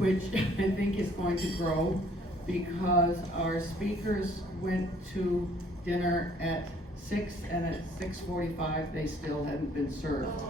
which I think is going to grow because our speakers went to dinner at 6 and at 6:45 they still hadn't been served.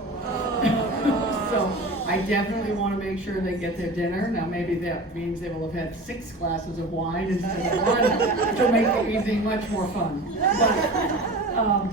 So I definitely want to make sure they get their dinner. Now maybe that means they will have had 6 glasses of wine instead of 1 to make the evening much more fun. But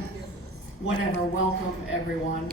whatever, welcome everyone.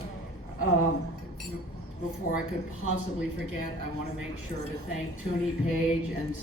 Before I could possibly forget, I want to make sure to thank Toonie Page and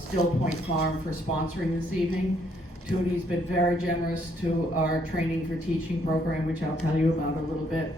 Still Point Farm for sponsoring this evening. Toonie's been very generous to our Training4Teaching program, which I'll tell you about a little bit.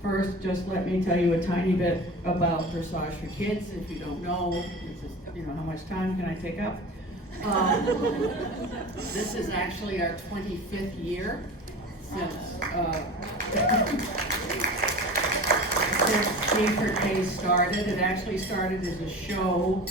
First, just let me tell you a tiny bit about Dressage4Kids. If you don't know, this is, how much time can I take up? This is actually our 25th year since Dressage4Kids started. It actually started as a show,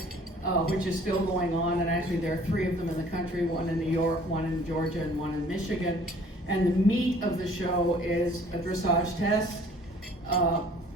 which is still going on, and actually there are 3 of them in the country, 1 in New York, 1 in Georgia, and 1 in Michigan. And the meat of the show is a dressage test.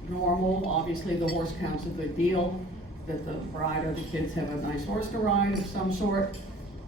Normal, obviously the horse counts a good deal, that the bride or the kids have a nice horse to ride of some sort.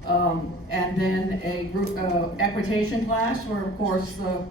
And then a group equitation class where of course the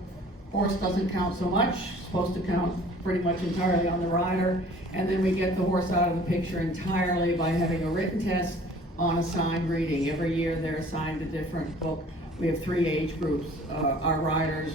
horse doesn't count so much, supposed to count pretty much entirely on the rider. And then we get the horse out of the picture entirely by having a written test on assigned reading. Every year they're assigned a different book. We have 3 age groups. Our riders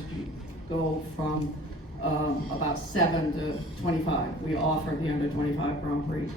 go from about 7 to 25. We offer the under 25 Grand Prix.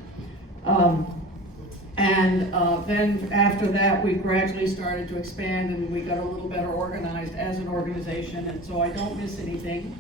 Then after that, we gradually started to expand and we got a little better organized as an organization, and so I don't miss anything.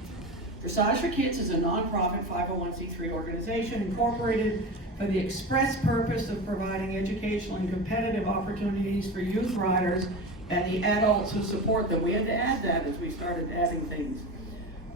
Dressage4Kids is a nonprofit 501c3 organization incorporated for the express purpose of providing educational and competitive opportunities for youth riders and the adults who support them. We had to add that as we started adding things.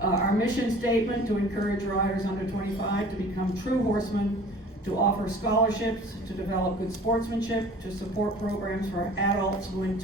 Our mission statement: to encourage riders under 25 to become true horsemen, to offer scholarships, to develop good sportsmanship, to support programs for adults who in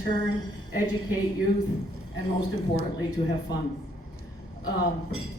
turn educate youth, and most importantly, to have fun.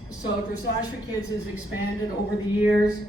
So Dressage4Kids has expanded over the years.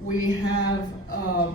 We have a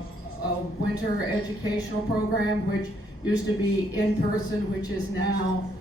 winter educational program, which used to be in person, which is now,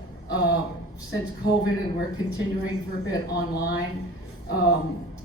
since COVID, and we're continuing for a bit online.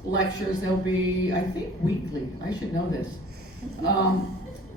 Lectures, they'll be, I think, weekly. I should know this.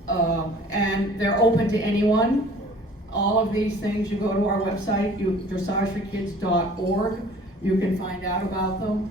And they're open to anyone. All of these things, you go to our website, dressage4kids.org. You can find out about them.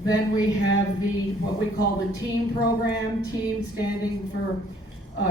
Then we have what we call the TEAM program. TEAM standing for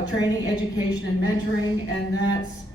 Training, Education, and Mentoring, and that's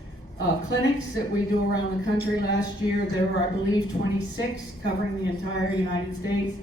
clinics that we do around the country. Last year there were, I believe, 26 covering the entire United States.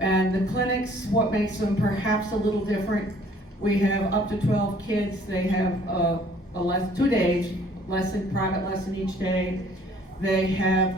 And the clinics, what makes them perhaps a little different, we have up to 12 kids. They have 2 days private lesson each day. They have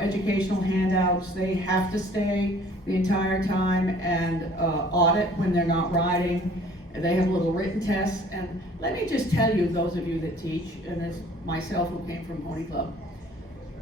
educational handouts. They have to stay the entire time and audit when they're not riding. They have a little written test. And let me just tell you, those of you that teach, and as myself who came from Pony Club,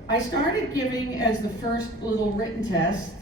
I started giving as the first little written test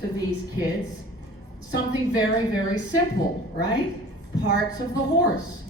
to these kids something very, very simple, right? Parts of the horse.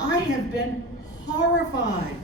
I have been horrified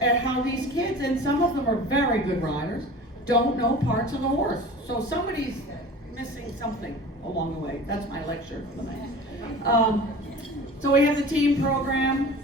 at how these kids, and some of them are very good riders, don't know parts of the horse. So somebody's missing something along the way. That's my lecture for the night. So we have the TEAM program.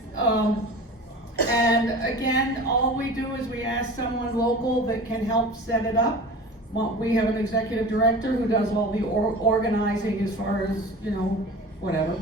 And again, all we do is we ask someone local that can help set it up. We have an executive director who does all the organizing as far as, whatever.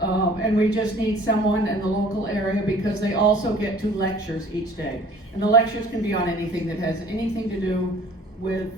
And we just need someone in the local area because they also get 2 lectures each day. And the lectures can be on anything that has anything to do with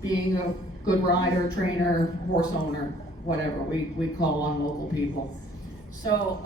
being a good rider, trainer, horse owner, whatever. We call on local people. So,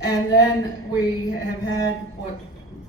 and then we have had what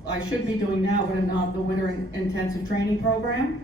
I should be doing now, but not, the Winter Intensive Training Program,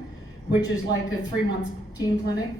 which is like a 3-month team clinic.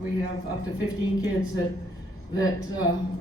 We have up to 15 kids that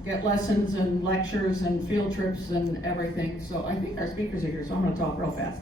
get lessons and lectures and field trips and everything. So I think our speakers are here, so I'm going to talk real fast.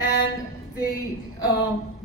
And the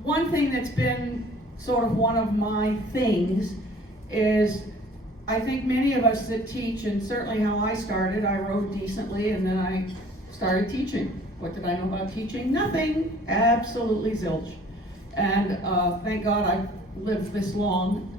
one thing that's been sort of one of my things is, I think many of us that teach, and certainly how I started, I wrote decently and then I started teaching. What did I know about teaching? Nothing, absolutely zilch. And thank God I lived this long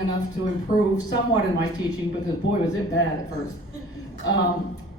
enough to improve somewhat in my teaching, because boy was it bad at first.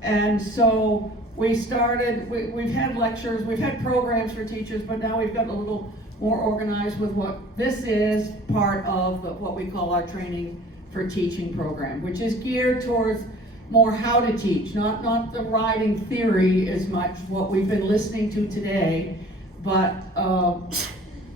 And so we started, we've had lectures, we've had programs for teachers, but now we've got a little more organized with what this is part of what we call our Training4Teaching program, which is geared towards more how to teach, not the writing theory as much, what we've been listening to today, but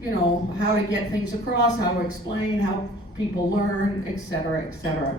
you know, how to get things across, how to explain, how people learn, etc., etc.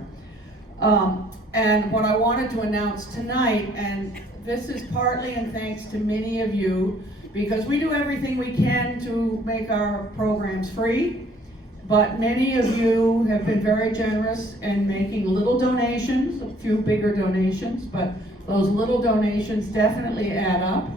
And what I wanted to announce tonight, and this is partly in thanks to many of you, because we do everything we can to make our programs free, but many of you have been very generous in making little donations, a few bigger donations, but those little donations definitely add up.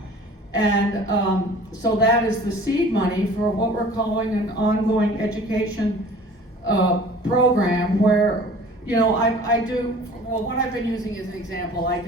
And so that is the seed money for what we're calling an ongoing education program, where, you know, I do, well, what I've been using as an example, I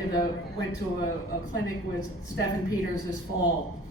went to a clinic with Stephen Peters this fall.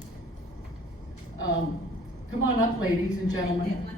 Come on up, ladies and gentlemen.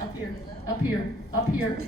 Up here, up here, up here.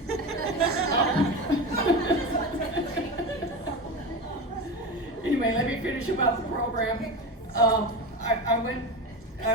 Anyway, let me finish about the program. I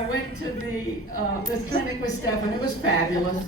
went to this clinic with Stephen. It was fabulous,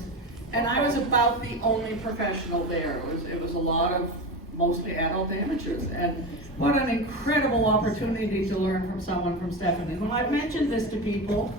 and I was about the only professional there. It was a lot of mostly adult amateurs, and what an incredible opportunity to learn from someone from Stephen. And when I've mentioned this to people,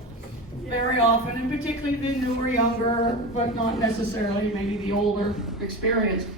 very often, and particularly the newer, younger, but not necessarily maybe the older, experienced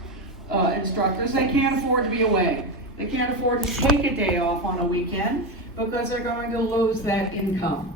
instructors, they can't afford to be away. They can't afford to take a day off on a weekend because they're going to lose that income.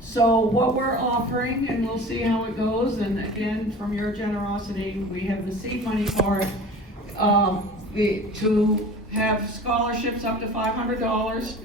So what we're offering, and we'll see how it goes, and again, from your generosity, we have the seed money for it, to have scholarships up to $500,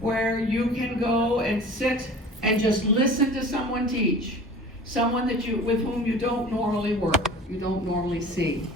where you can go and sit and just listen to someone teach, someone with whom you don't normally work, you don't normally see,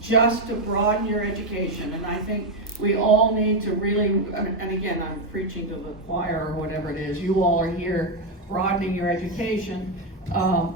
just to broaden your education. And I think we all need to really, and again, I'm preaching to the choir or whatever it is, you all are here broadening your education,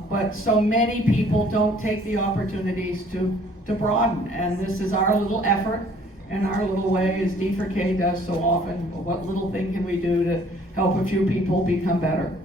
but so many people don't take the opportunities to broaden, and this is our little effort and our little way, as D4K does so often. What little thing can we do to help a few people become better?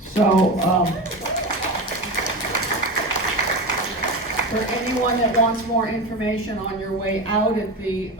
So for anyone that wants more information, on your way out at the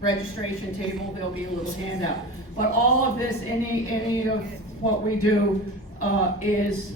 registration table, there'll be a little handout. But all of this, any of what we do is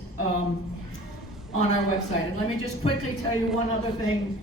on our website. And let me just quickly tell you one other thing,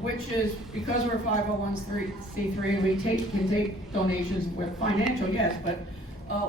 which is, because we're 501c3, we can take donations with financial, yes, but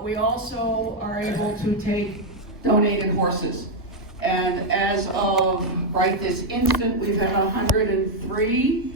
we also are able to take donated horses. And as of right this instant, we've had 103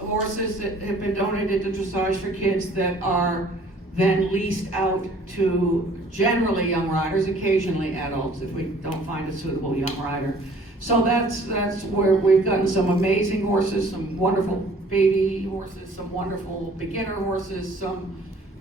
horses that have been donated to Dressage4Kids that are then leased out to generally young riders, occasionally adults if we don't find a suitable young rider. So that's where we've gotten some amazing horses, some wonderful baby horses, some wonderful beginner horses,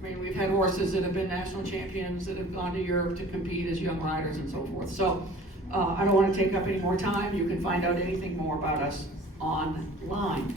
we've had horses that have been national champions that have gone to Europe to compete as young riders and so forth. So I don't want to take up any more time. You can find out anything more about us online.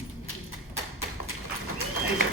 Thank you.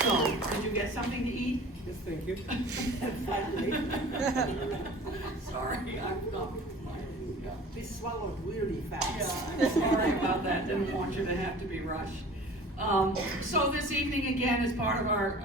So, did you get something to eat? Yes, thank you. Sorry, I'm not. They swallowed really fast. Yeah, I'm sorry about that. Didn't want you to have to be rushed. So this evening, again, is part of our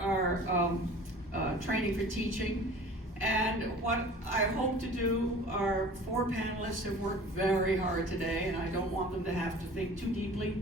Training4Teaching. And what I hope to do, our 4 panelists have worked very hard today, and I don't want them to have to think too deeply.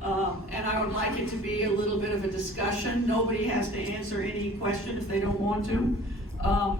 And I would like it to be a little bit of a discussion. Nobody has to answer any question if they don't want to.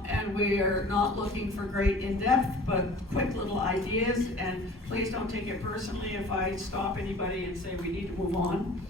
And we are not looking for great in-depth, but quick little ideas. And please don't take it personally if I stop anybody and say we need to move on.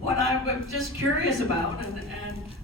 What I'm just curious about, and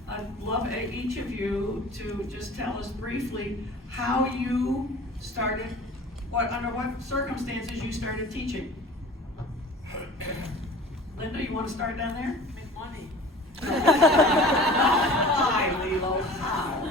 I'd love each of you to just tell us briefly how you started, under what circumstances you started teaching. Linda, you want to start down there? Make money. Why, Lilo? How?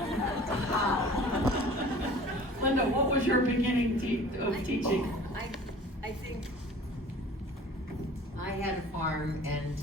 Linda, what was your beginning of teaching? I think I had a farm, and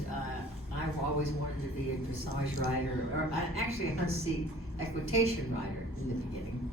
I always wanted to be a dressage rider, or actually a hunt seat equitation rider in the beginning.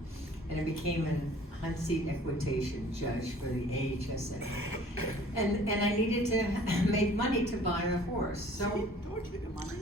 And I became a hunt seat equitation judge for the AHSA. And I needed to make money to buy a horse. So Don't you get money?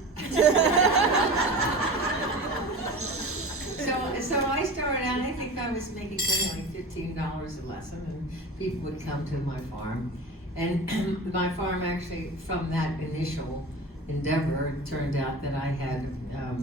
So I started out, I think I was making something like $15 a lesson, and people would come to my farm. And my farm actually, from that initial endeavor, it turned out that I had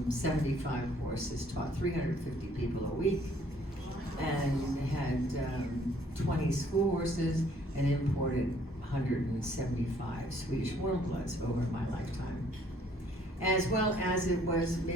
75 horses, taught 350 people a week, and had 20 school horses, and imported 175 Swedish warm bloods over my lifetime. As well as it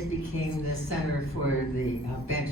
became the center for the Berg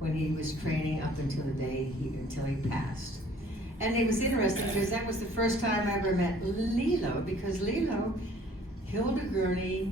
when he was training up until the day until he passed. And it was interesting because that was the first time I ever met Lilo, because Lilo, Hilda Gurney,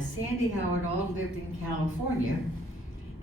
Sandy Howard all lived in California.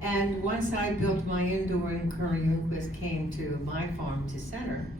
And once I built my indoor and Colonel Ljungquist came to my farm to center,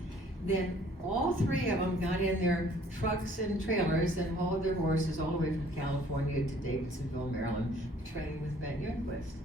then all three of them got in their trucks and trailers and hauled their horses all the way from California to Davidsonville, Maryland, training with Ben Ljungquist.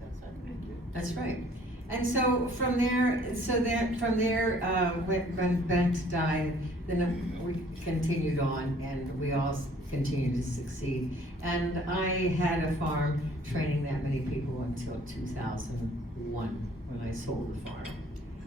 That's right. And so from there, when Bent died, then we continued on, and we all continued to succeed. And I had a farm training that many people until 2001, when I sold the farm.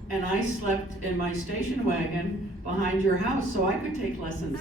And I slept in my station wagon behind your house so I could take lessons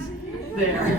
there.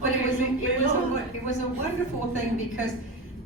But it was a wonderful thing because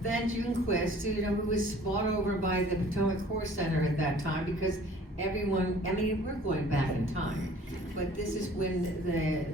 Ben Ljungquist, who was bought over by the Potomac Horse Center at that time, because everyone, I mean, we're going back in time, but this is when the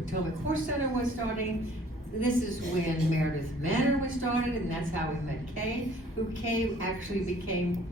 Potomac Horse Center was starting. This is when Meredith Manor was started, and that's how we met Kay, who Kay actually became.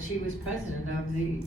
She was president of the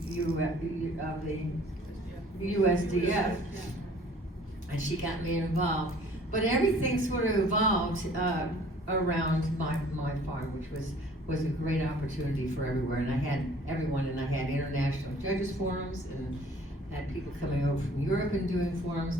USDF, and she got me involved. But everything sort of evolved around my farm, which was a great opportunity for everywhere. And I had everyone, and I had international judges forums, and had people coming over from Europe and doing forums.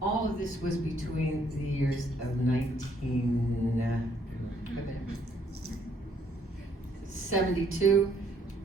All of this was between the years of 1972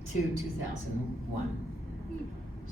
to 2001.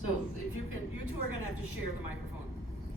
So if you two are gonna have to share the microphone.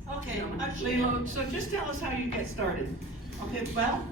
Okay, Lilo, so just tell us how you get started. Okay, well,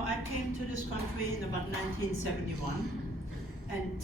I came to this country in about 1971, and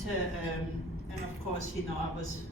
of course, I was,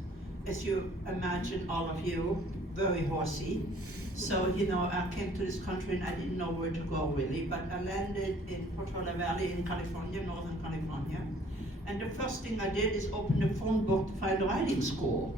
as you imagine, all of you, very horsey. So, I came to this country and I didn't know where to go really, but I landed in Portola Valley in California, Northern California. And the first thing I did is open the phone book to find a riding school,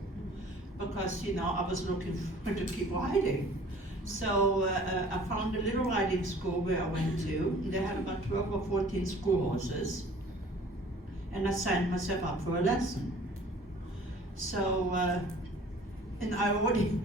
because, I was looking forward to keep riding. So I found a little riding school where I went to. They had about 12 or 14 school horses, and I signed myself up for a lesson. So, and I already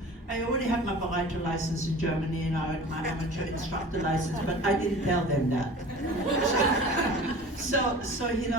had my Bereiter license in Germany, and I had my amateur instructor license, but I didn't tell them that. So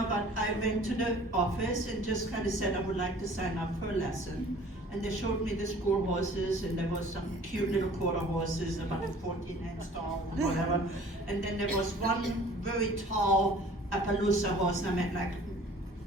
but I went to the office and just kind of said I would like to sign up for a lesson. And they showed me the school horses, and there was some cute little quarter horses, about 14 inches tall, or whatever. And then there was one very tall Appaloosa horse, and I meant, like,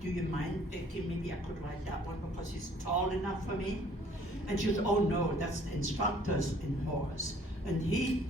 do you mind thinking maybe I could ride that one because he's tall enough for me? And she was, oh no, that's the instructor's in horse. And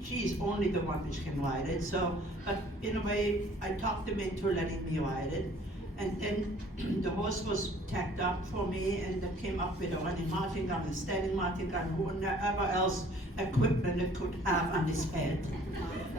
she's only the one which can ride it. So, but in a way, I talked them into letting me ride it. And then the horse was tacked up for me, and they came up with a running marching gun, a standing marching gun, whatever else equipment it could have on his head.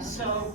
So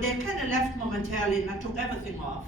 they kind of left momentarily, and I took everything off.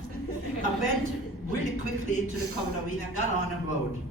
I went really quickly into the covered arena, got on and rode.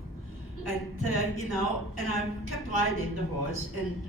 And, and I kept riding the horse, and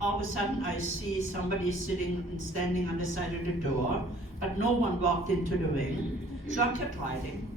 all of a sudden I see somebody sitting and standing on the side of the door, but no one walked into the ring. So I kept riding.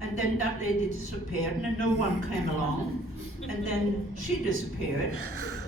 And then that lady disappeared, and then no one came along. And then she disappeared.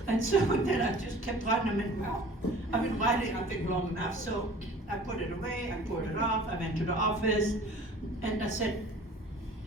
And so then I just kept riding. I mean, well, I've been riding, I think, long enough. So I put it away, I pulled it off, I went to the office, and I said,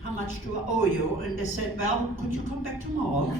how much do I owe you? And they said, well, could you come back tomorrow?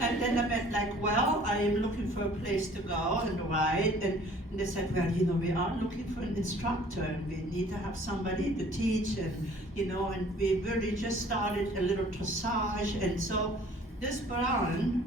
And then I went like, well, I am looking for a place to go and ride. And they said, well, you know, we are looking for an instructor and we need to have somebody to teach. And, you know, and we really just started a little dressage. And so this barn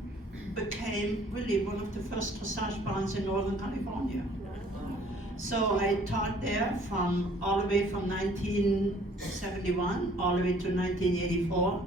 became really one of the first dressage barns in Northern California. So I taught there from all the way from 1971 all the way to 1984,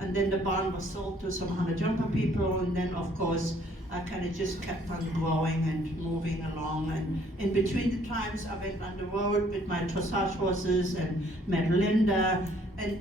and then the barn was sold to some hunter jumper people, and then of course I kind of just kept on growing and moving along. And in between the times I went on the road with my dressage horses and met Linda, and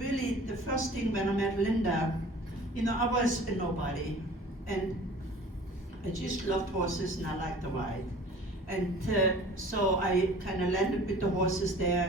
really the first thing when I met Linda, you know, I was a nobody, and I just loved horses and I liked to ride. And so I kind of landed with the horses there,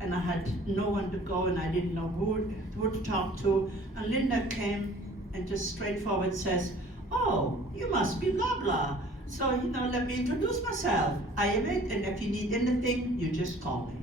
and I had no one to go, and I didn't know who to talk to. And Linda came and just straightforward says, oh, you must be blah blah. So, you know, let me introduce myself. I am it, and if you need anything, you just call me.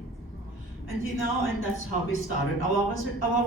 And you know, and that's how we started our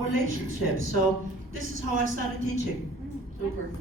relationship. So this is how I started teaching. Super.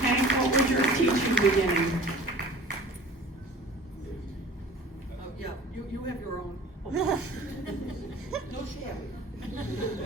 Hank, what was your teaching beginning? Yeah, you have your own. No sharing.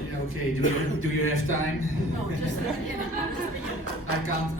Yeah, okay, do you have time? No, just the beginning.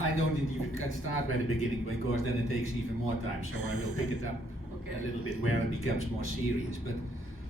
I don't even can start by the beginning because then it takes even more time, so I will pick it up a little bit where it becomes more serious. But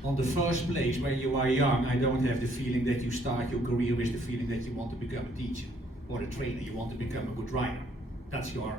on the first place, when you are young, I don't have the feeling that you start your career with the feeling that you want to become a teacher or a trainer. You want to become a good rider. That's your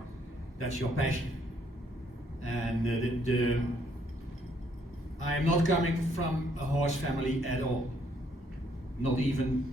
passion. And I am not coming from a horse family at all. Not even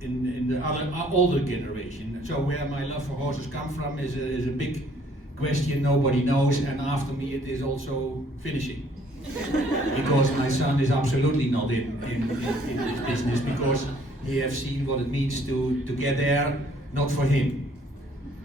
in the other older generation. So where my love for horses come from is a big question nobody knows, and after me it is also finishing. Because my son is absolutely not in this business, because he has seen what it means to get there, not for him.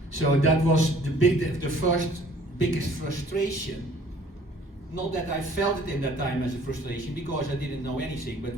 So that was the first biggest frustration. Not that I felt it in that time as a frustration, because I didn't know anything, but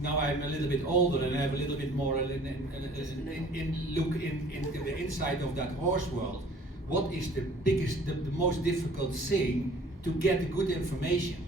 now I'm a little bit older and I have a little bit more look into the inside of that horse world. What is the biggest, the most difficult thing to get good information,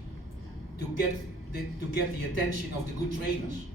to get the attention of the good trainers?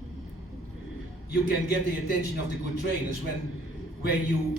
You can get the attention of the good trainers when you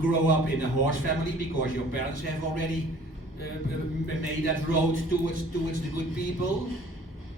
grow up in a horse family, because your parents have already made that road towards the good people.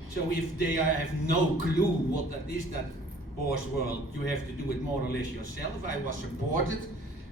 So if they have no clue what that is, that horse world, you have to do it more or less yourself. I was supported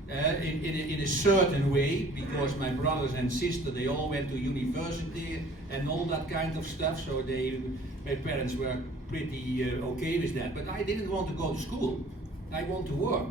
in a certain way, because my brothers and sister, they all went to university and all that kind of stuff, so my parents were pretty okay with that. But I didn't want to go to school. I want to work.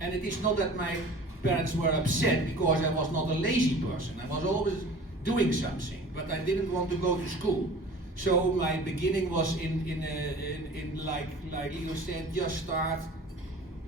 And it is not that my parents were upset because I was not a lazy person. I was always doing something, but I didn't want to go to school. So my beginning was in like Lilo said, just start.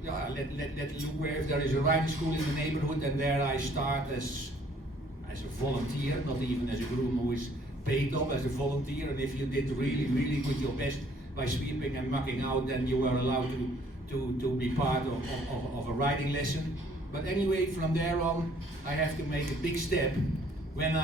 Yeah, let look where if there is a riding school in the neighborhood, and there I start as a volunteer, not even as a groom who is paid off, as a volunteer. And if you did really good your best by sweeping and mucking out, then you were allowed to be part of a riding lesson. But anyway, from there on, I have to make a big step. When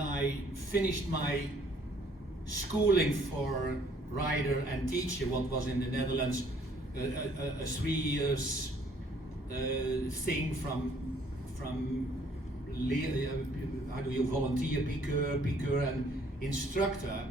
I finished my schooling for rider and teacher, what was in the Netherlands a 3 years thing from how do you volunteer, piqueur and instructor,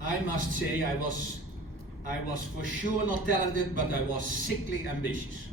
I must say I was for sure not talented, but I was sickly ambitious.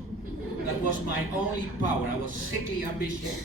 That was my only power. I was sickly ambitious,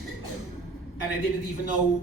and I didn't even know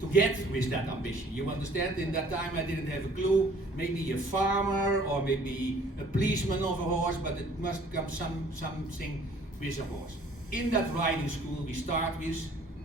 to get with that ambition. You understand? In that time I didn't have a clue. Maybe a farmer or maybe a policeman of a horse, but it must come something with a horse. In that riding school we start with,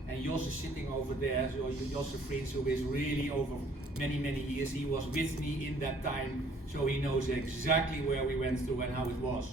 and Jos is sitting over there, so Jos Friends, who is really over many years, he was with me in that time, so he knows exactly where we went through and how it was.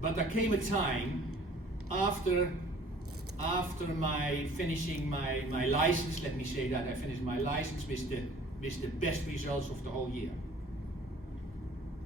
But there came a time after my finishing my license, let me say that I finished my license with the best results of the whole year.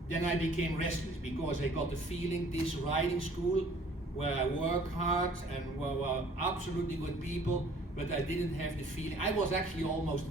Then I became restless because I got the feeling this riding school where I work hard and were absolutely good people, but I didn't have the feeling. I was actually almost,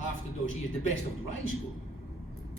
after those years, the best of the riding school.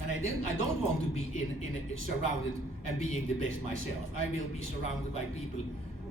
And I don't want to be surrounded and being the best myself. I will be surrounded by people.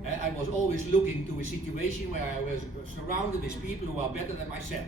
I was always looking to a situation where I was surrounded with people who are better than myself.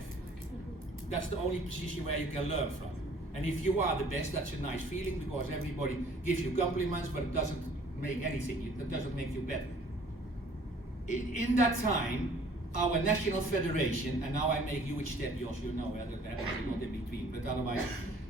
That's the only position where you can learn from. And if you are the best, that's a nice feeling because everybody gives you compliments, but it doesn't make anything, it doesn't make you better. In that time, our national federation, and now I make huge step, Jos, you know, that not in between, but otherwise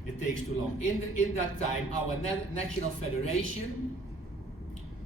it takes too long. In that time, our national federation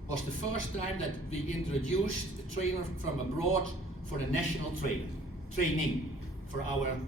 was the first time that we introduced a trainer from abroad for the national training for our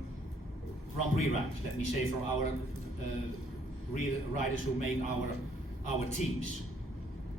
Grand Prix riders, let me say, for our riders who make our teams.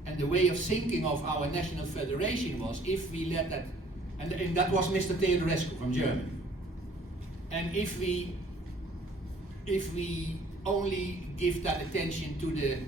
And the way of thinking of our national federation was, if we let that, and that was Mr. Teodorescu from Germany. And if we only give that attention to the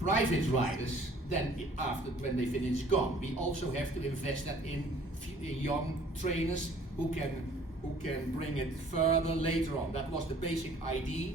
private riders, then after when they finish gone, we also have to invest that in young trainers who can bring it further later on. That was the basic idea.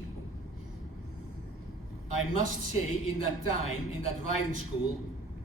I must say, in that time, in that riding school,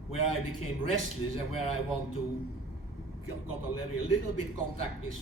where I became restless and where I got already a little bit contact with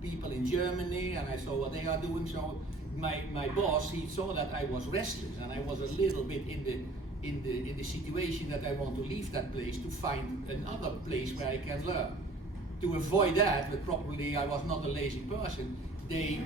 people in Germany, and I saw what they are doing. So my boss, he saw that I was restless, and I was a little bit in the situation that I want to leave that place to find another place where I can learn. To avoid that, but probably I was not a lazy person, they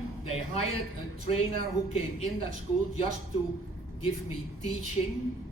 hired a trainer who came in that school just to give me teaching,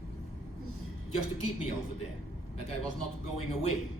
just to keep me over there, that I was not going away.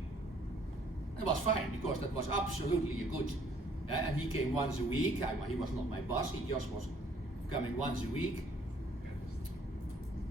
It was fine, because that was absolutely a good, and he came once a week. He was not my boss, he just was coming once a week.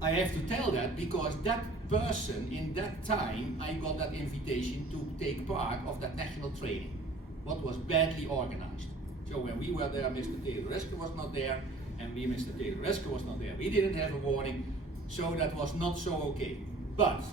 I have to tell that because that person, in that time, I got that invitation to take part of that national training, what was badly organized. So when we were there, Mr. Teodorescu was not there, and Mr. Teodorescu was not there. We didn't have a warning, so that was not so okay. But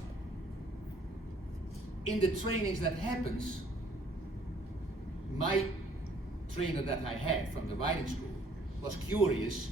in the trainings that happens, my trainer that I had from the riding school was curious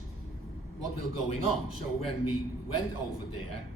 what was going on. So when we went over there,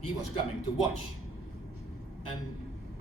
he was coming to watch. And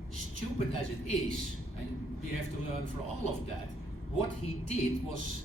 stupid as it is, and we have to learn from all of that, what he did was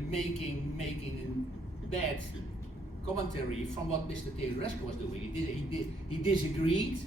making bad commentary from what Mr. Teodorescu was doing. He disagreed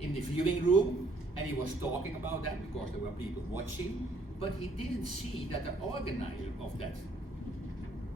in the viewing room, and he was talking about that because there were people watching, but he didn't see that the organizer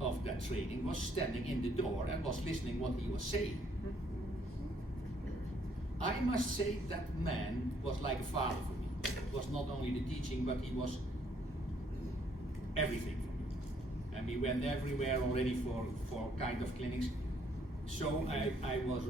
of that training was standing in the door and was listening what he was saying. I must say that man was like a father for me. It was not only the teaching, but he was everything for me. And we went everywhere already for kind of clinics. So I was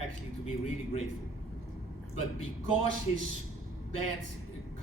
actually to be really grateful. But because his bad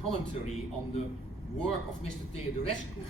commentary on the work of Mr. Teodorescu,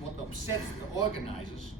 what upset the organizers,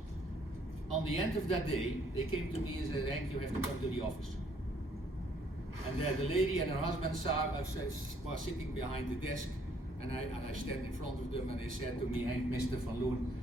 on the end of that day, they came to me and said, Henk, you have to come to the office. And the lady and her husband were sitting behind the desk, and I stand in front of them, and they said to me, Henk, Mr. Van Loon,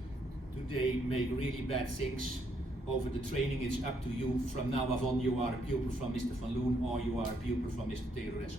today make really bad things over the training, it's up to you. From now on, you are a pupil from Mr. Van Loon, or you are a pupil from Mr. Teodorescu.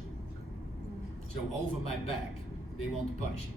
So over my back, they want to punish him.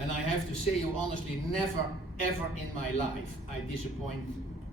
And I have to say you honestly, never ever in my life I disappoint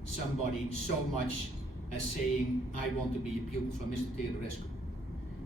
somebody so much as saying I want to be a pupil from Mr. Teodorescu.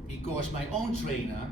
because my own trainer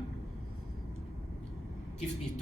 gives me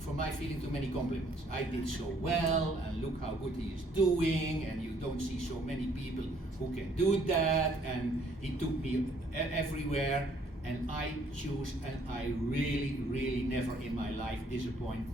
for my feeling, too many compliments. I did so well, and look how good he is doing, and you don't see so many people who can do that, and he took me everywhere, and I choose, and I really never in my life disappoint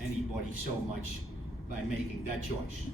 anybody so much by making that choice.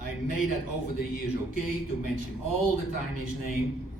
I made that over the years okay, to mention all the time his name,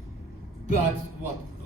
but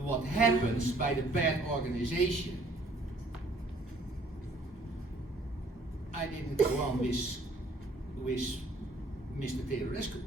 what happens by the bad organization, I didn't go on with Mr. Teorescu.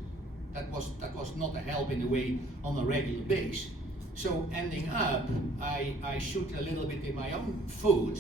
That was not a help in a way on a regular basis. So ending up, I shoot a little bit in my own foot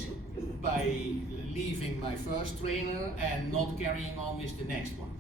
by leaving my first trainer and not carrying on with the next one.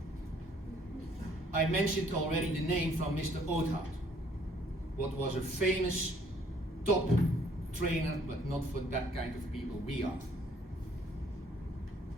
I mentioned already the name from Mr. Oothout, what was a famous top trainer, but not for that kind of people we are.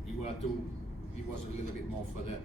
He was a little bit more for the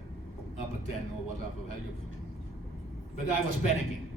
upper 10 or whatever value. But I was panicking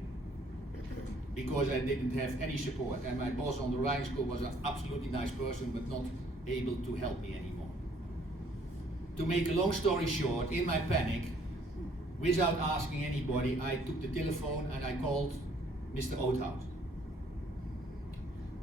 because I didn't have any support, and my boss on the riding school was an absolutely nice person, but not able to help me anymore. To make a long story short, in my panic, without asking anybody, I took the telephone and I called Mr. Oothout.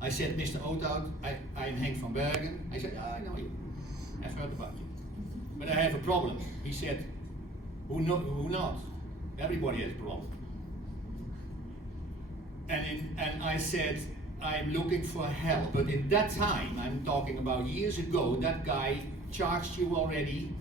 I said, Mr. Oothout, I'm Henk from Bergen. I said, I know you. I've heard about you. But I have a problem. He said, who not? Everybody has a problem. And I said, I'm looking for help. But in that time, I'm talking about years ago, that guy charged you already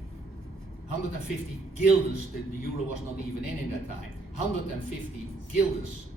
150 guilders. The euro was not even in that time. 150 guilders.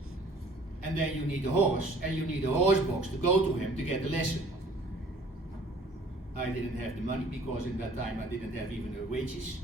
And then you need a horse, and you need a horse box to go to him to get the lesson. I didn't have the money because in that time I didn't have even the wages.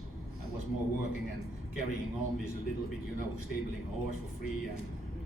I was more working and carrying on with a little bit, stabling a horse for free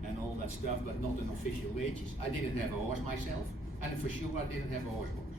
and all that stuff, but not an official wages. I didn't have a horse myself, and for sure I didn't have a horse box.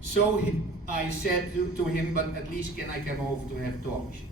So I said to him, but at least can I come over to have a talk with you?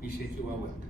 He said, you are welcome.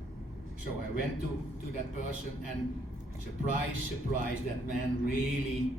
So I went to that person, and surprise, that man really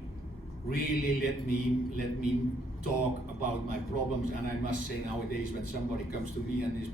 let me talk about my problems. And I must say, nowadays when somebody comes to me and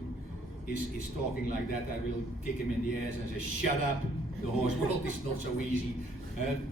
is talking like that, I will kick him in the ass and say, shut up, the horse world is not so easy,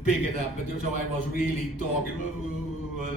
pick it up. But so I was really talking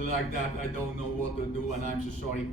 like that, I don't know what to do, and I'm so sorry,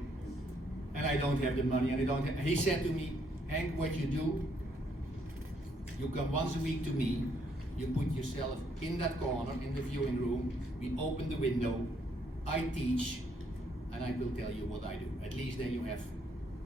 and I don't have the money, and he said to me, Henk, what you do, you come once a week to me, you put yourself in that corner, in the viewing room, we open the window, I teach, and I will tell you what I do. At least then you have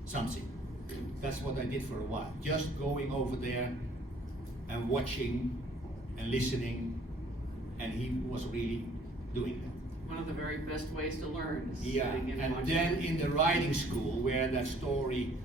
something. That's what I did for a while. Just going over there and watching and listening, and he was really doing that. One of the very best ways to learn is sitting and and watching. then in the riding school, where that story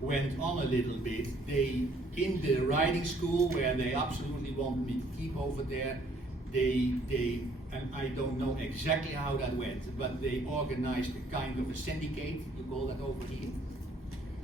went on a little bit, in the riding school, where they absolutely wanted me to keep over there, and I don't know exactly how that went, but they organized a kind of a syndicate, you call that over here.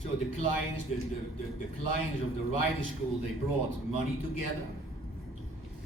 So the clients, the clients of the riding school, they brought money together,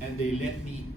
and they let me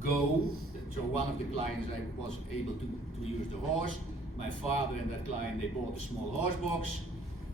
go. So one of the clients, I was able to use the horse. My father and that client, they bought a small horse box,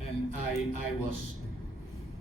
and I was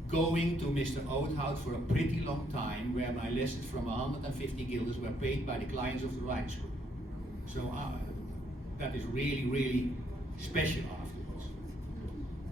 going to Mr. Oothout for a pretty long time, where my lessons from 150 guilders were paid by the clients of the riding school. So that is really special afterwards.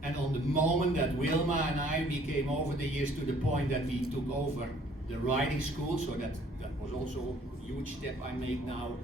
And on the moment that Wilma and I, we came over the years to the point that we took over the riding school, so that was also a huge step I made now.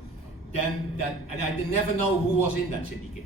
And I never know who was in that syndicate.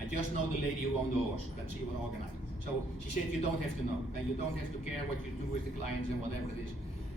I just know the lady who owned the horse, that she was organized. So she said, you don't have to know, and you don't have to care what you do with the clients and whatever it is.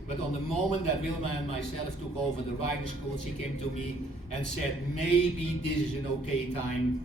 But on the moment that Wilma and myself took over the riding school, she came to me and said, maybe this is an okay time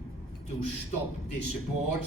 to stop this support.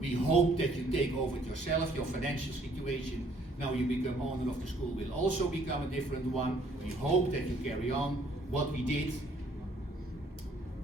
We hope that you take over it yourself. Your financial situation, now you become owner of the school, will also become a different one. We hope that you carry on what we did.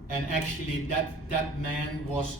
And actually that man was,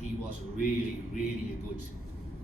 he was really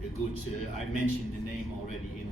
a good. I mentioned the name already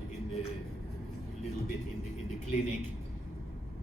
little bit in the clinic,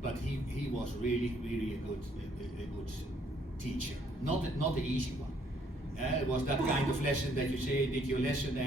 but he was really a good teacher. Not the easy one. It was that kind of lesson that you say, did your lesson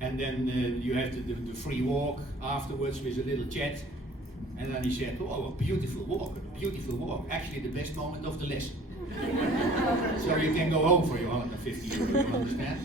and then you have the free walk afterwards with a little chat. And then he said, oh, a beautiful walk. Actually the best moment of the lesson. So you can go home for your 150 euro, you understand?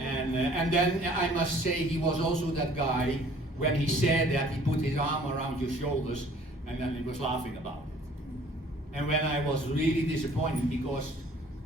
And then I must say he was also that guy, when he said that, he put his arm around your shoulders and then he was laughing about it. And when I was really disappointed, because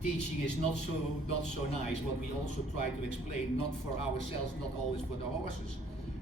teaching is not so nice, what we also try to explain, not for ourselves, not always for the horses.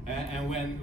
And when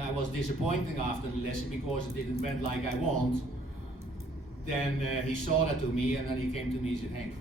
I was disappointed after the lesson because it didn't went like I want, then he saw that to me, and then he came to me and said, Henk,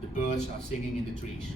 the birds are singing in the trees.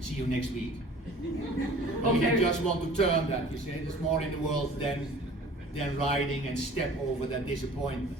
See you next week. Okay. You just want to turn that, you say, there's more in the world than riding and step over that disappointment.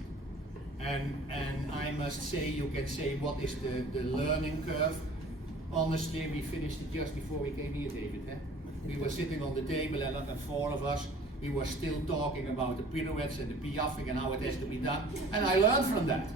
And I must say, you can say, what is the learning curve? Honestly, we finished it just before we came here, David. We were sitting on the table, and 4 of us, we were still talking about the pirouettes and the piaffing and how it has to be done. And I learned from that,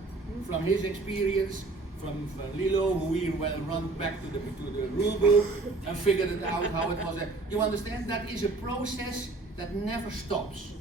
from his experience, from Lilo, who we run back to the rule book and figured it out how it was. You understand? That is a process that never stops.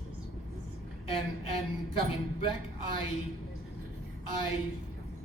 And coming back, I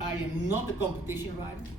am not a competition rider.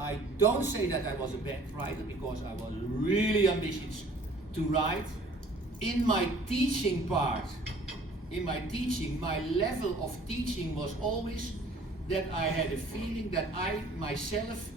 I don't say that I was a bad rider, because I was really ambitious to ride. In my teaching part, my level of teaching was always that I had a feeling that I myself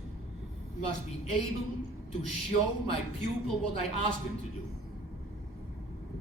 must be able to show my pupil what I asked them to do.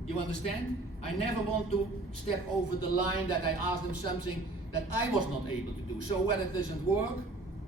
You understand? I never want to step over the line that I asked them something that I was not able to do. So when it doesn't work,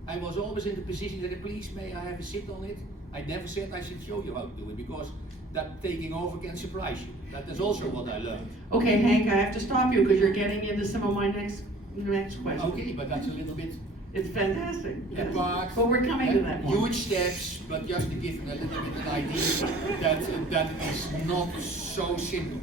I was always in the position that, please, may I have a sit on it? I never said I should show you how to do it, because that taking over can surprise you. That is also what I learned. Okay, Henk, I have to stop you because you're getting into some of my next question. Okay, but that's a little bit It's fantastic. Yes. apart. But we're coming to that one. Huge steps, but just to give a little bit an idea that is not so simple.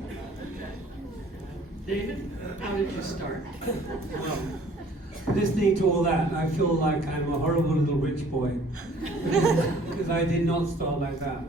David, how did you start? Well, listening to all that, I feel like I'm a horrible little rich boy, because I did not start like that.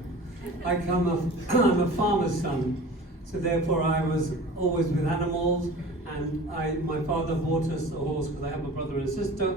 I'm a farmer's son, so therefore I was always with animals, and my father bought us a horse, because I have a brother and sister,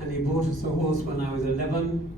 and he bought us a horse when I was 11.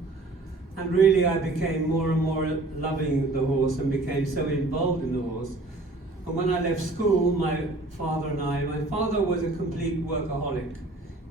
And really I became more and more loving the horse and became so involved in the horse. And when I left school, my father was a complete workaholic.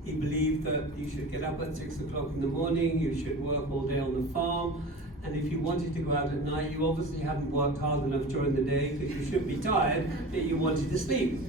He believed that you should get up at 6 o'clock in the morning, you should work all day on the farm, and if you wanted to go out at night, you obviously hadn't worked hard enough during the day, because you should be tired, that you wanted to sleep.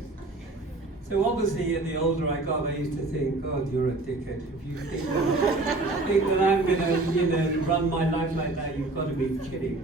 So obviously, the older I got, I used to think, God, you're a dickhead. If you think that I'm going to, run my life like that, you've got to be kidding.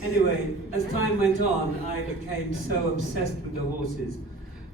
Anyway, as time went on, I became so obsessed with the horses.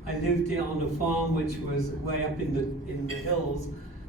I lived on a farm which was way up in the hills,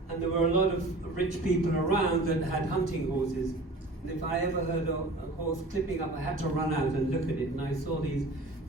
and there were a lot of rich people around that had hunting horses. And if I ever heard a horse clipping up, I had to run out and look at it, and I saw these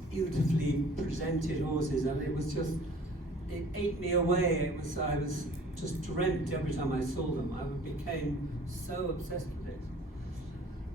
beautifully presented horses, and it ate me away. I was just dreamt every time I saw them. I became so obsessed with it.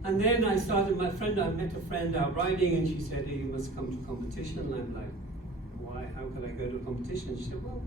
And then I met a friend out riding, and she said, hey, you must come to competition. And I'm like, why, how could I go to a competition? She said, well,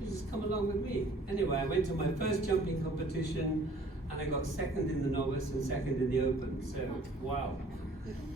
you just come along with me. Anyway, I went to my first jumping competition, and I got second in the novice and second in the open. So, wow.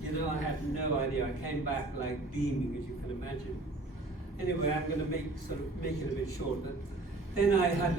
I had no idea. I came back like beaming, as you can imagine. Anyway, I'm going to make it a bit short. But then I had,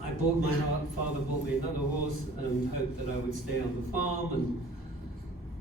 my father bought me another horse and hoped that I would stay on the farm.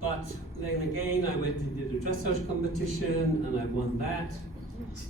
But then again, I went and did a dressage competition, and I won that.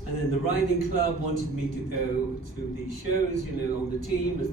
And then the riding club wanted me to go to these shows, on the team, as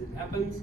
it happens.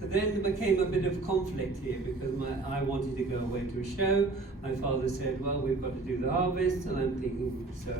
So then there became a bit of conflict here, because I wanted to go away to a show. My father said, well, we've got to do the harvest, and I'm thinking, so?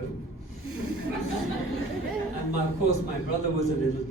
And of course, my brother was a little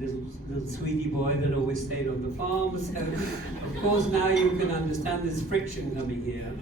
sweetie boy that always stayed on the farm. So, of course, now you can understand this friction coming here.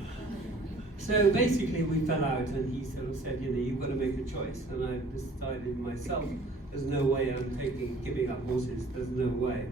So basically we fell out, and he sort of said, you know, you've got to make a choice. And I decided myself, there's no way I'm giving up horses, there's no way.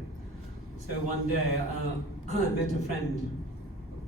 So one day I met a friend,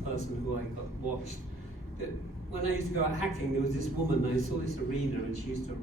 a person who I watched. When I used to go out hacking, there was this woman, I saw this arena, and she used to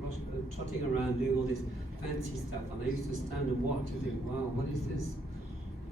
trotting around doing all this fancy stuff, and I used to stand and watch and think, wow, what is this?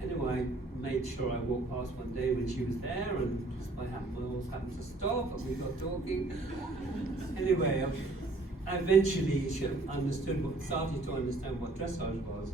Anyway, I made sure I walked past one day when she was there, and just my horse happened to stop, and we got talking. Anyway, I eventually started to understand what dressage was.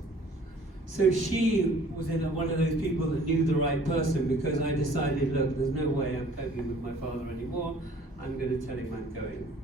So she was one of those people that knew the right person, because I decided, look, there's no way I'm coping with my father anymore. I'm going to tell him I'm going.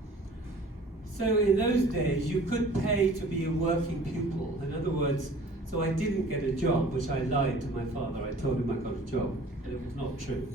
So in those days, you could pay to be a working pupil. In other words, so I didn't get a job, which I lied to my father. I told him I got a job, and it was not true.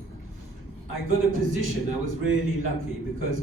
I got a position. I was really lucky, because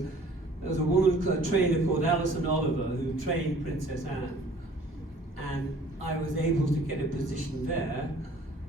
there was a trainer called Alison Oliver who trained Princess Anne. And I was able to get a position there.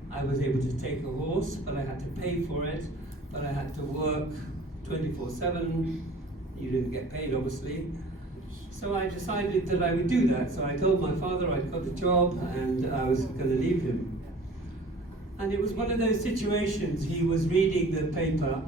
I was able to take a horse, but I had to pay for it, but I had to work 24/7. You didn't get paid, obviously. So I decided that I would do that. So I told my father I'd got a job and I was going to leave him. And it was one of those situations. He was reading the paper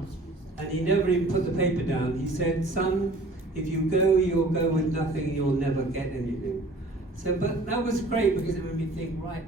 and he never even put the paper down. He said, son, if you go, you'll go with nothing, you'll never get anything. So, but that was great, because it made me think, right,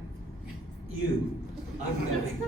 I'm going.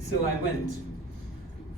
So I went.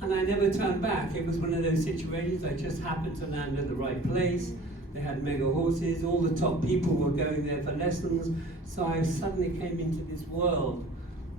And I never turned back. It was one of those situations. I just happened to land at the right place. They had mega horses. All the top people were going there for lessons. So I suddenly came into this world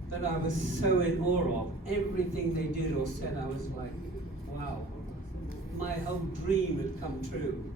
that I was so in awe of. Everything they did or said, I was like, wow. My whole dream had come true.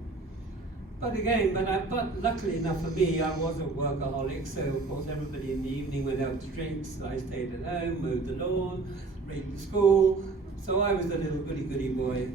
But again, but luckily enough for me, I was a workaholic. So of course everybody in the evening went out to drinks. I stayed at home, mowed the lawn, raked the school. So I was a little goody boy.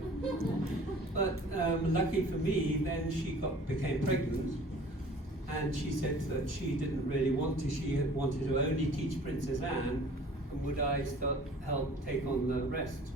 But lucky for me, then she became pregnant, and she said that she didn't really want to. She had wanted to only teach Princess Anne, and would I help take on the rest?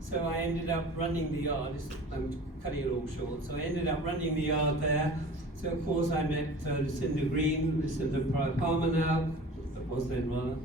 So I ended up running the yard. I'm cutting it all short. So I ended up running the yard there. So of course I met Lucinda Palmer now, that was then rather.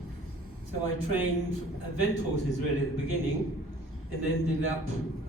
So I trained event horses really at the beginning, and ended up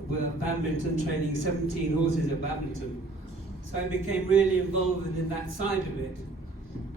with badminton, training 17 horses at badminton. So I became really involved in that side of it.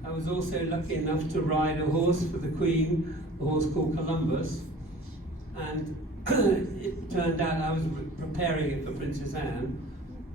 I was also lucky enough to ride a horse for the Queen, a horse called Columbus, and it turned out I was preparing it for Princess Anne,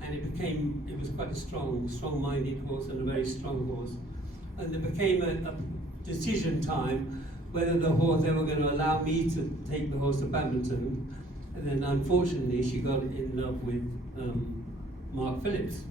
and it was quite a strong-minded horse and a very strong horse. And there became a decision time whether they were going to allow me to take the horse to badminton. And then unfortunately she got in love with Mark Phillips.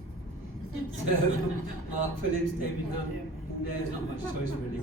So Mark Phillips, David Hunt, there's not much choice really.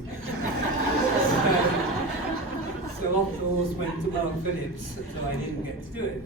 So off the horse went to Mark Phillips, so I didn't get to do it.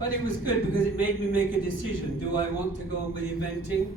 But it was good, because it made me make a decision. Do I want to go on with eventing,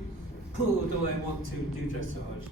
or do I want to do dressage?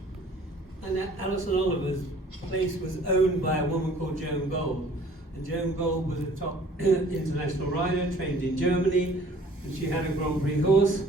And Alison Oliver's place was owned by a woman called Joan Gold. And Joan Gold was a top international rider, trained in Germany, and she had a Grand Prix horse.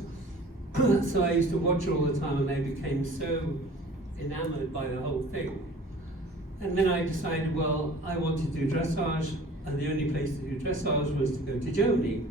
So I used to watch her all the time, and I became so enamored by the whole thing. And then I decided, well, I want to do dressage, and the only place to do dressage was to go to Germany.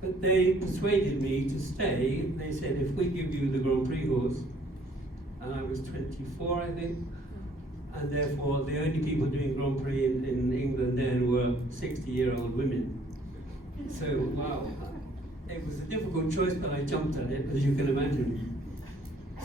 But they persuaded me to stay. They said, if we give you the Grand Prix horse, and I was 24, I think, and therefore the only people doing Grand Prix in England then were 60-year-old women. So, wow, it was a difficult choice, but I jumped at it, as you can imagine.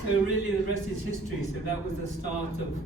So really the rest is history. So that was the start of,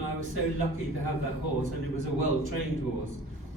I was so lucky to have that horse, and it was a well-trained horse.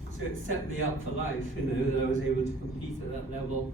So it set me up for life, that I was able to compete at that level.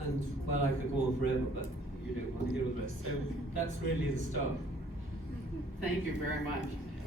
And, well, I could go on forever, but you don't want to hear all the rest. So that's really the start. Thank you very much.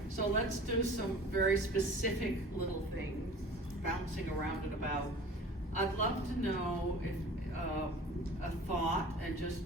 So let's do some very specific little things, bouncing around and about. I'd love to know if a thought and just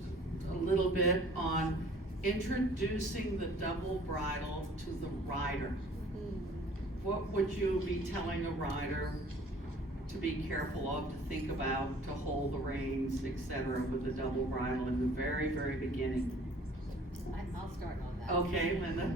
a little bit on introducing the double bridle to the rider. What would you be telling a rider to be careful of, to think about, to hold the reins, etc., with the double bridle in the very, very beginning? I'll start on that. Okay, Linda?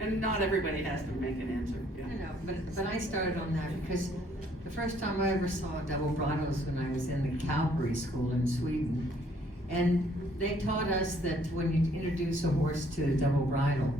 And not everybody has to make an answer, yeah. I know, but I started on that because the first time I ever saw double bridle was when I was in the cavalry school in Sweden. And they taught us that when you introduce a horse to a double bridle,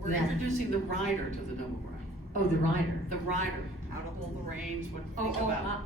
We're that, introducing the rider to the double bridle. oh, the rider. The rider, how to hold the reins, what to Oh, think about.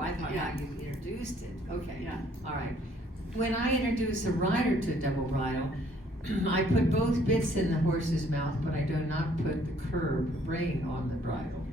I thought Yeah. how you introduced it. Okay. Yeah. All right. When I introduce a rider to a double bridle, I put both bits in the horse's mouth, but I do not put the curb rein on the bridle.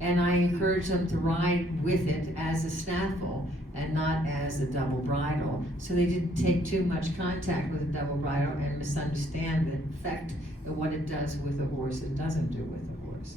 And I encourage them to ride with it as a snaffle and not as a double bridle, so they didn't take too much contact with a double bridle and misunderstand the effect of what it does with the horse and doesn't do with the horse.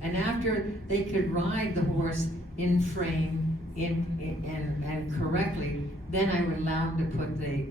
And after they could ride the horse in frame and correctly, then I would allow them to put the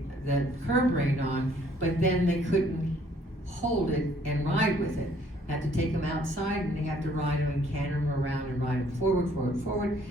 curb rein on, but then they couldn't hold it and ride with it. Had to take them outside and they have to ride them and canter them around and ride them forward, forward, forward.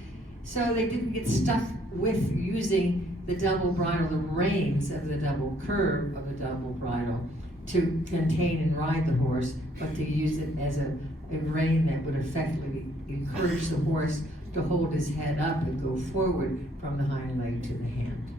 So they didn't get stuck with using the double bridle, the reins of the double curb of the double bridle to contain and ride the horse, but to use it as a rein that would effectively encourage the horse to hold his head up and go forward from the hind leg to the hand.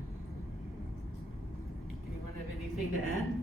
Anyone have anything to add?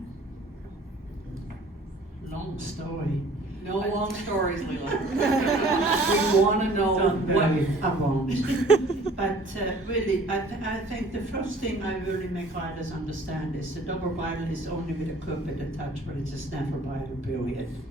Long story. No long stories, Lilo. We want to know what. I won't. But really, I think the first thing I really make riders understand is the double bridle is only with a curb bit attached, but it's a snaffle bridle, period.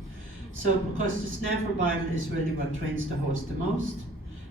So, because the snaffle bridle is really what trains the horse the most.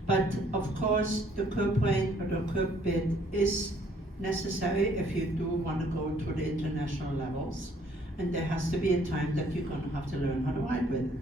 But of course, the curb rein or the curb bit is necessary if you do want to go to the international levels. And there has to be a time that you're going to have to learn how to ride with it.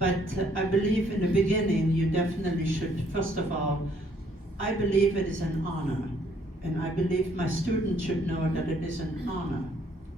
But I believe in the beginning, you definitely should, first of all, I believe it is an honor. And I believe my students should know that it is an honor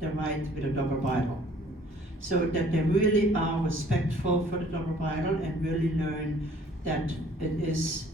to ride with a double bridle. So that they really are respectful for the double bridle and really learn that it is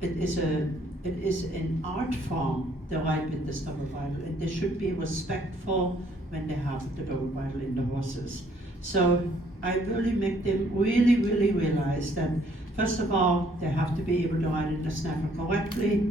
an art form to ride with this double bridle. And they should be respectful when they have the double bridle in the horses. So I really make them really, really realize that, first of all, they have to be able to ride in the snaffle correctly.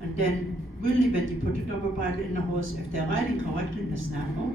And then really when you put the double bridle in the horse, if they're riding correctly in the snaffle,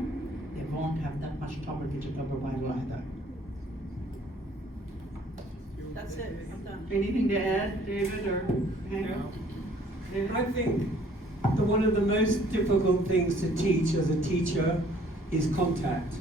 they won't have that much trouble with the double bridle either. That's it, I'm done. Anything to add, David or Henk? David? I think one of the most difficult things to teach as a teacher is contact.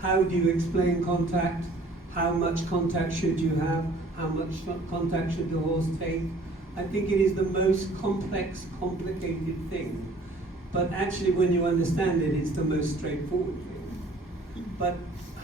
How do you explain contact? How much contact should you have? How much contact should the horse take? I think it is the most complex, complicated thing. But actually when you understand it, it's the most straightforward thing. But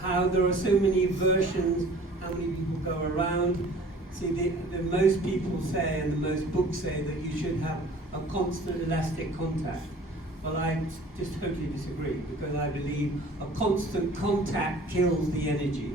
how there are so many versions, how many people go around. See, the most people say, and the most books say, that you should have a constant elastic contact. Well, I just totally disagree, because I believe a constant contact kills the energy.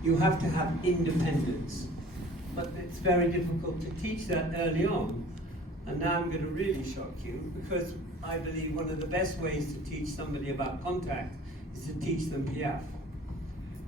You have to have independence. But it's very difficult to teach that early on. And now I'm going to really shock you, because I believe one of the best ways to teach somebody about contact is to teach them piaffe.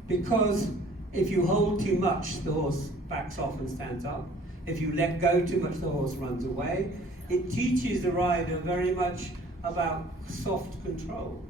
Because if you hold too much, the horse backs off and stands up. If you let go too much, the horse runs away. It teaches the rider very much about soft control.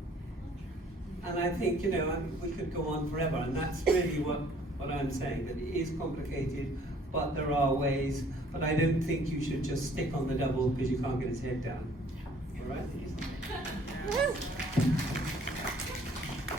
And I think, we could go on forever, and that's really what I'm saying, that it is complicated, but there are ways, but I don't think you should just stick on the double because you can't get his head down.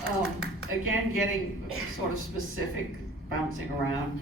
All right? Again, getting sort of specific, bouncing around.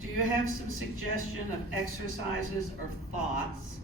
Do you have some suggestion of exercises or thoughts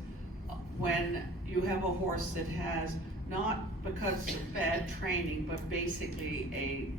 when you have a horse that has, not because of bad training, but basically a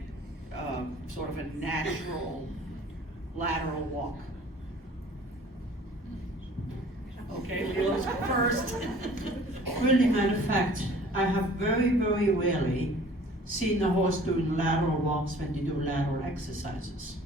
sort of a natural lateral walk? Okay, Lilo's first. Really, matter of fact, I have very, very rarely seen a horse doing lateral walks when they do lateral exercises.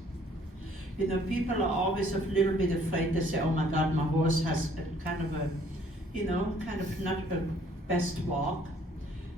You know, people are always a little bit afraid to say, oh my God, my horse has a kind of a, you know, kind of not a best walk,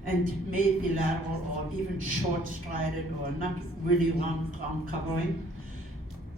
and maybe lateral or even short strided or not really long covering.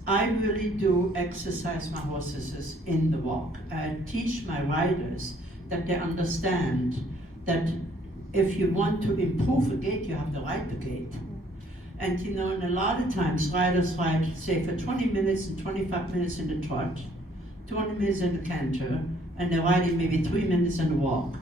I really do exercise my horses in the walk. I teach my riders that they understand that if you want to improve a gait, you have to ride the gait. And you know, and a lot of times riders ride, say, for 20 minutes and 25 minutes in the trot, 20 minutes in the canter, and they're riding maybe 3 minutes in the walk.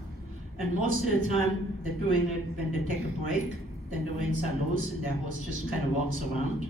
And most of the time, they're doing it when they take a break, then the reins are loose and their horse just kind of walks around.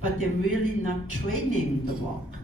But they're really not training the walk.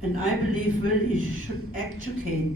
And I believe really you should educate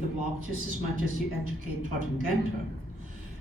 the walk just as much as you educate trot and canter.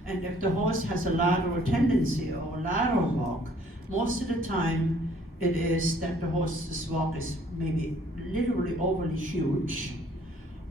And if the horse has a lateral tendency or a lateral walk, most of the time it is that the horse's walk is maybe literally overly huge,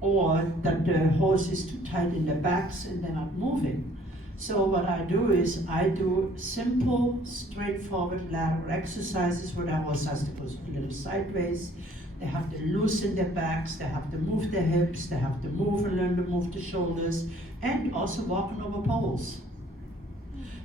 or that the horse is too tight in the backs and they're not moving. So what I do is I do simple, straightforward lateral exercises where the horse has to go a little sideways. They have to loosen their backs, they have to move their hips, they have to move and learn to move the shoulders, and also walking over poles.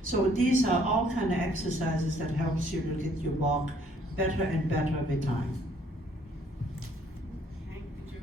So these are all kind of exercises that helps you to get your walk better and better every time. Hank, did you?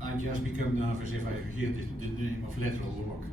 I just become nervous if I hear the name of lateral walk.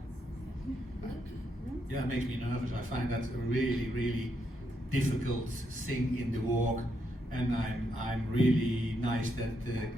Yeah, it makes me nervous. I find that a really, really difficult thing in the walk. And I'm really nice that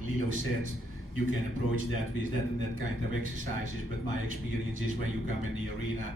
Lilo said you can approach that with that and that kind of exercises, but my experience is when you come in the arena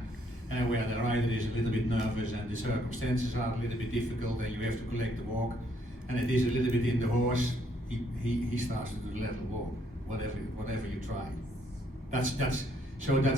where the rider is a little bit nervous and the circumstances are a little bit difficult and you have to collect the walk, and it is a little bit in the horse, he starts to do the lateral walk, whatever you try. That's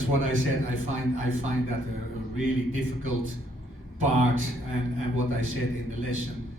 what I said. I find that a really difficult part, and what I said in the lesson.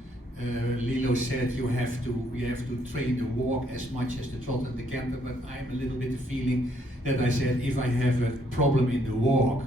Lilo said you have to train the walk as much as the trot and the canter, but I'm a little bit feeling that I said if I have a problem in the walk,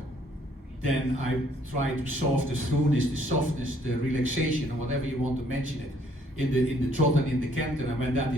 then I try to solve the throughness, the softness, the relaxation, or whatever you want to mention it, in the trot and in the canter. And when that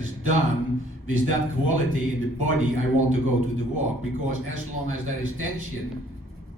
is done with that quality in the body, I want to go to the walk, because as long as there is tension,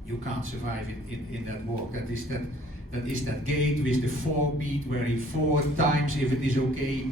you can't survive in that walk. That is that gait with the 4 beat, where he 4 times, if it is okay,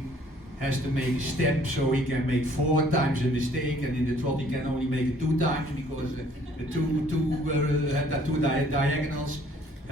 has to make a step, so he can make 4 times a mistake, and in the trot he can only make it 2 times because the two diagonals.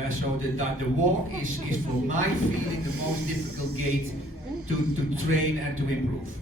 So the walk is for my feeling the most difficult gait to train and to improve.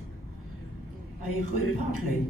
I agree partly.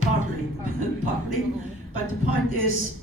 partly. But the point is,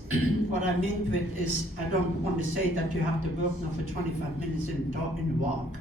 what I meant with is, I don't want to say that you have to work now for 25 minutes in the walk.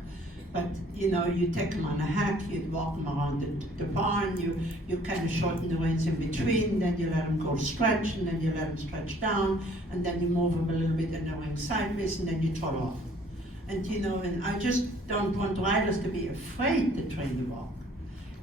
But you know, you take them on a hack, you walk them around the barn, you kind of shorten the reins in between, then you let them go stretch, and then you let them stretch down, and then you move them a little bit in the ring sideways, and then you trot off. And you know, and I just don't want riders to be afraid to train the walk.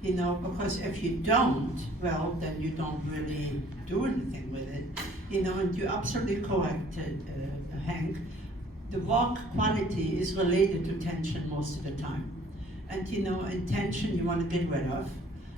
You know, because if you don't, well, then you don't really do anything with it. You know, and you're absolutely correct, Henk. The walk quality is related to tension most of the time. And you know, in tension you want to get rid of.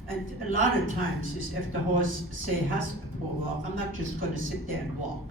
And a lot of times is if the horse, say, has a poor walk, I'm not just going to sit there and walk.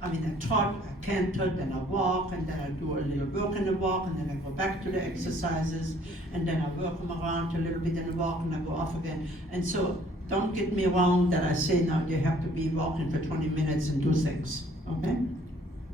I mean, I trot, I canter, then I walk, and then I do a little work in the walk, and then I go back to the exercises, and then I work them around a little bit in the walk, and I go off again. And so, don't get me wrong that I say now you have to be walking for 20 minutes and do things, okay?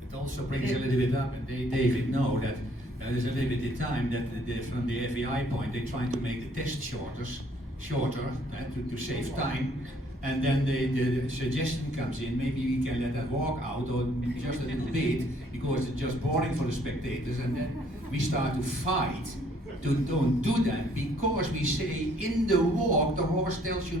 It also brings a little bit up, and David know that there's a little bit of time that from the FEI point, they're trying to make the test shorter to save time. And then the suggestion comes in, maybe we can let that walk out, or just a little bit, because it's just boring for the spectators, and then we start to fight to don't do that, because we say in the walk the horse tells you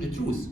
the truth.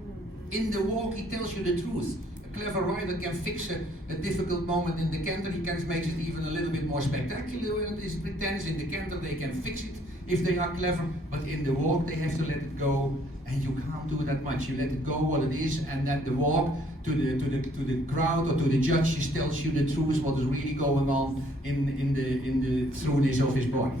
In the walk he tells you the truth. A clever rider can fix a difficult moment in the canter, he can make it even a little bit more spectacular when it is pretends. In the canter they can fix it if they are clever, but in the walk they have to let it go, and you can't do that much. You let it go what it is, and then the walk to the crowd or to the judges tells you the truth, what is really going on in the throughness of his body.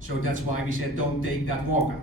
So that's why we said don't take that walk out.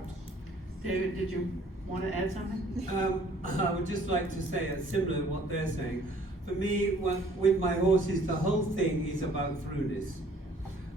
David, did you want to add something? I would just like to say, similar to what they're saying. For me, with my horses, the whole thing is about throughness.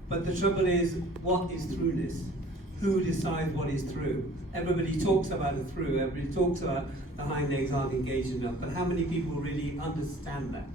But the trouble is, what is throughness? Who decides what is through? Everybody talks about a through, everybody talks about the hind legs aren't engaged enough, but how many people really understand that?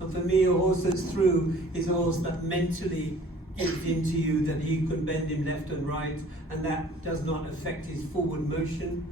And for me, a horse that's through is a horse that mentally gives into you, that he can bend him left and right, and that does not affect his forward motion,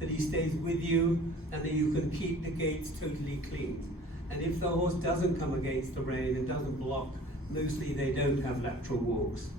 that he stays with you, and that you can keep the gates totally clean. And if the horse doesn't come against the rein and doesn't block, mostly they don't have lateral walks.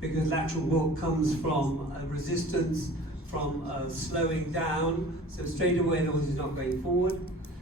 Because lateral walk comes from resistance, from slowing down, so straight away the horse is not going forward.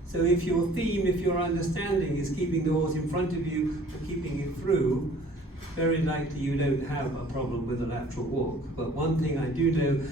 So if your theme, if your understanding is keeping the horse in front of you and keeping it through, very likely you don't have a problem with a lateral walk. But one thing I do know,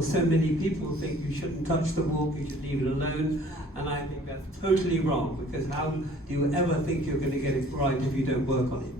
so many people think you shouldn't touch the walk, you should leave it alone, and I think that's totally wrong, because how do you ever think you're going to get it right if you don't work on it?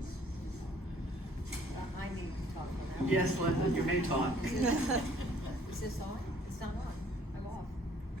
I need to talk on that. Yes, Linda, you may talk. Is this on? It's not on. I'm off.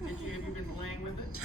Have you been playing with it?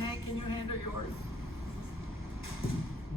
Hank, can you handle yours?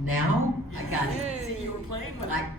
Now I got it. See, you were playing with I-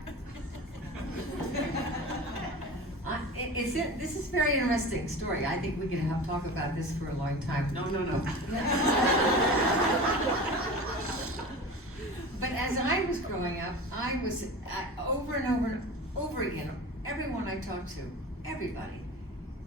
This is a very interesting story. I think we could talk about this for a long time. No. But as I was growing up, I was over and over and over again, everyone I talked to, everybody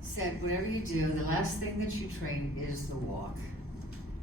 said, whatever you do, the last thing that you train is the walk.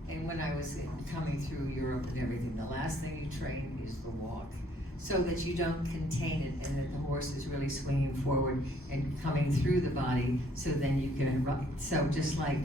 And when I was coming through Europe and everything, the last thing you train is the walk, so that you don't contain it and that the horse is really swinging forward and coming through the body, so then you can run. So just like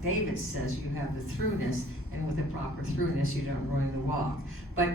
David says, you have the throughness, and with the proper throughness, you don't ruin the walk. But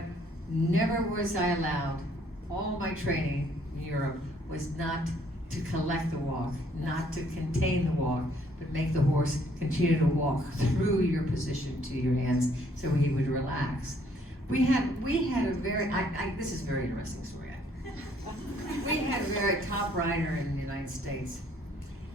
never was I allowed, all my training in Europe was not to collect the walk, not to contain the walk, but make the horse continue to walk through your position to your hands so he would relax. We had a very, this is a very interesting story. We had a very top rider in the United States,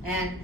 and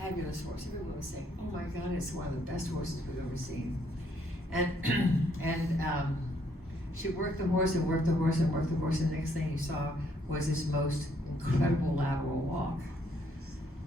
fabulous horse. Everyone was saying, oh my God, it's one of the best horses we've ever seen. And she worked the horse and worked the horse and worked the horse, and the next thing you saw was this most incredible lateral walk.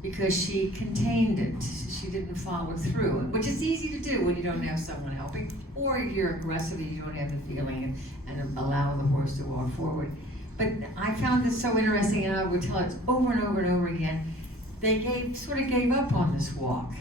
Because she contained it, she didn't follow through, which is easy to do when you don't have someone helping, or you're aggressive and you don't have the feeling and allow the horse to walk forward. But I found this so interesting, and I would tell it over and over and over again. They sort of gave up on this walk.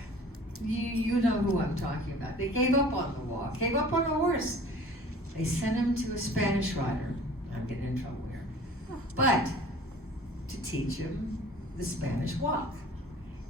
You know who I'm talking about. They gave up on the walk, gave up on the horse. They sent him to a Spanish rider. I'm getting in trouble here. But to teach him the Spanish walk.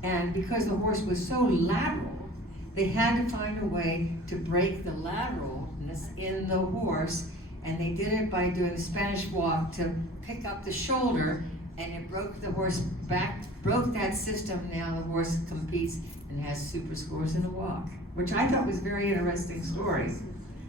And because the horse was so lateral, they had to find a way to break the lateralness in the horse, and they did it by doing the Spanish walk to pick up the shoulder, and it broke the horse back, broke that system. Now the horse competes and has super scores in the walk, which I thought was a very interesting story.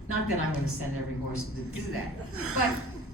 Not that I'm going to send every horse to do that,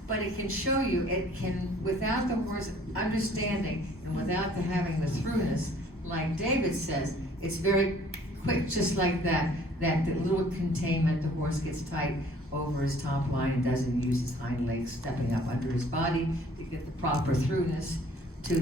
but it can show you, it can, without the horse understanding and without the having the throughness, like David says, it's very quick, just like that the little containment, the horse gets tight over his top line and doesn't use his hind legs stepping up under his body to get the proper throughness to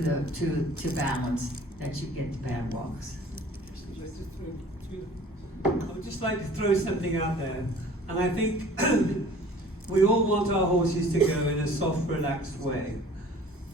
balance, that you get the bad walks. I would just like to throw something out there, and I think we all want our horses to go in a soft, relaxed way,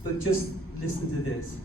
but just listen to this.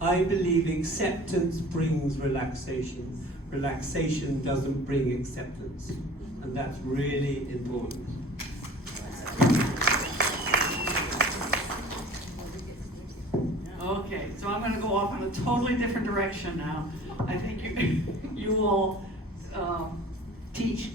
I believe acceptance brings relaxation. Relaxation doesn't bring acceptance, and that's really important. Okay, so I'm going to go off in a totally different direction now. I think you will teach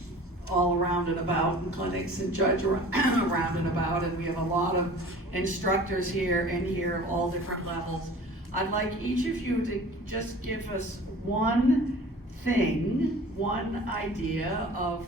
all around and about in clinics and judge around and about, and we have a lot of instructors here of all different levels. I'd like each of you to just give us one thing, one idea of,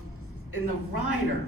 in the rider,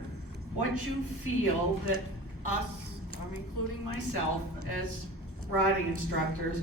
what you feel that us, I'm including myself, as riding instructors,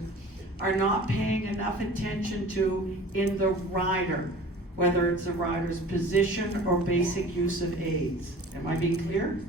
are not paying enough attention to in the rider, whether it's a rider's position or basic use of aids. Am I being clear?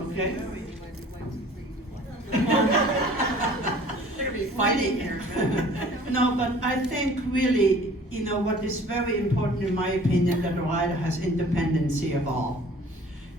Okay. They're gonna be fighting here. No, but I think really, you know, what is very important in my opinion, that the rider has independency of all.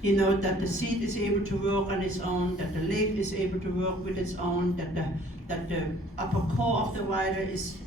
You know, that the seat is able to work on its own, that the leg is able to work with its own, that the upper core of the rider is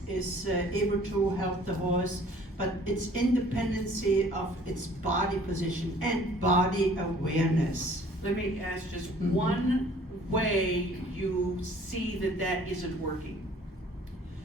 able to help the horse, but its independency of its body position and body awareness. Let me ask just one way you see that that isn't working.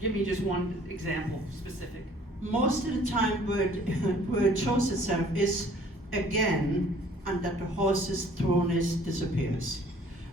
Give me just one example, specific. Most of the time where it shows itself is, again, and that the horse's throwness disappears.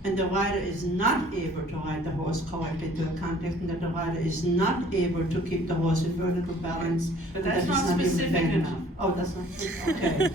And the rider is not able to ride the horse correctly to a contact, and that the rider is not able to keep the horse in vertical balance. But and that's that not it's specific even bent. enough. Oh, that's not specific, okay.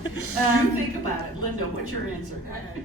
You think about it. Linda, what's your answer? Okay,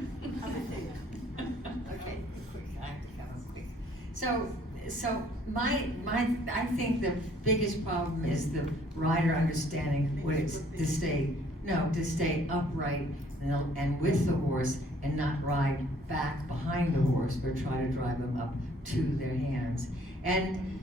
quick, I have to come up quick. So I think the biggest problem is the rider understanding what it's to stay upright and with the horse and not ride back behind the horse, but try to drive them up to their hands. And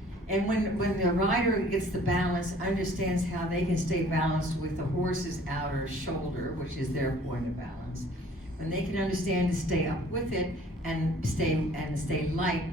when the rider gets the balance, understands how they can stay balanced with the horse's outer shoulder, which is their point of balance, when they can understand to stay up with it and stay light,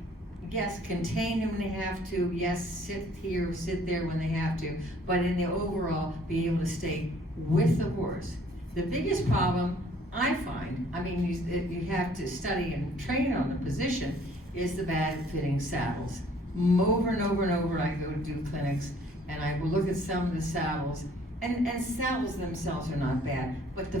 yes, contain them when they have to, yes, sit here, sit there when they have to, but in the overall, be able to stay with the horse. The biggest problem I find, I mean, you have to study and train on the position, is the bad fitting saddles. Over and over and over, I go to do clinics, and I will look at some of the saddles, and saddles themselves are not bad, but the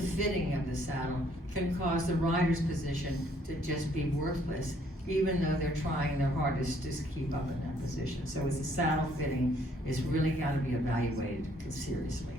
fitting of the saddle can cause the rider's position to just be worthless, even though they're trying their hardest to keep up in that position. So it's the saddle fitting is really got to be evaluated seriously.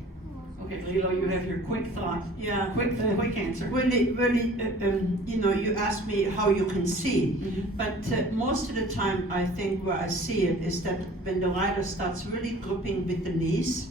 Okay, Lilo, you have your quick thought. Yeah. Quick answer. Really, you know, you asked me how you can see, but most of the time I think where I see it is that when the rider starts really gripping with the knees,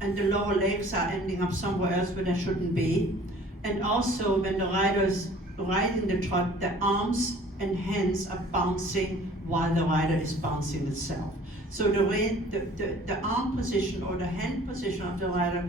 and the lower legs are ending up somewhere else where they shouldn't be, and also when the rider's riding the trot, the arms and hands are bouncing while the rider is bouncing itself. So the arm position or the hand position of the rider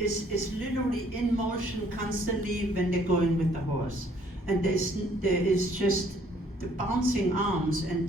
is literally in motion constantly when they're going with the horse. And there is just the bouncing arms and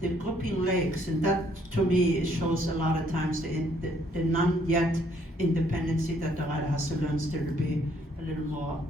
the gripping legs, and that to me shows a lot of times the non yet independency that the rider has to learn still to be a little more,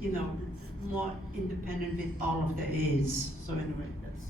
you know, more independent with all of the aids. So anyway, that's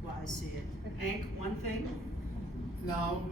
why I see it. Henk, one thing? Now,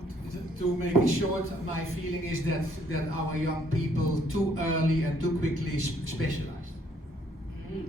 to make it short, my feeling is that our young people too early and too quickly specialize.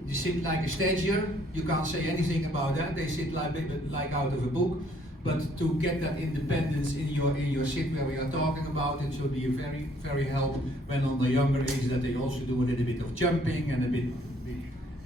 You sit like a stagiaire, you can't say anything about that, they sit like out of a book, but to get that independence in your sit where we are talking about, it should be a very, very help when on the younger age that they also do a little bit of jumping and a bit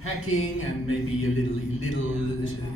hacking and maybe a little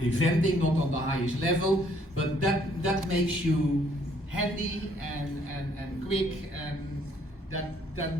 eventing, not on the highest level, but that makes you handy and quick, and that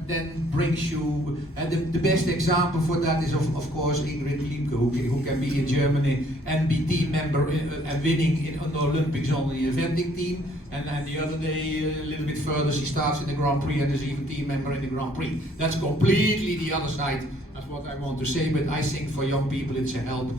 then brings you, the best example for that is of course Ingrid Limke, who can be in Germany and be team member and winning on the Olympics on the eventing team, and the other day a little bit further she starts in the Grand Prix and is even team member in the Grand Prix. That's completely the other side. That's what I want to say, but I think for young people it's a help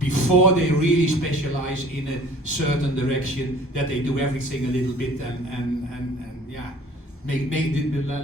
before they really specialize in a certain direction, that they do everything a little bit and yeah, make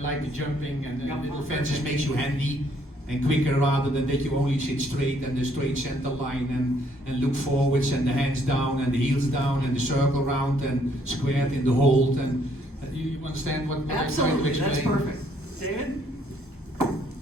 like the jumping and the little fences makes you handy and quicker, rather than that you only sit straight and the straight center line and look forwards and the hands down and the heels down and the circle round and squared in the hold, and you understand what I'm trying to Absolutely, explain? that's perfect. David?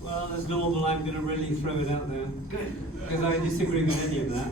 Well, as normal, I'm going to really throw it out there. Good. Because I disagree with any of that.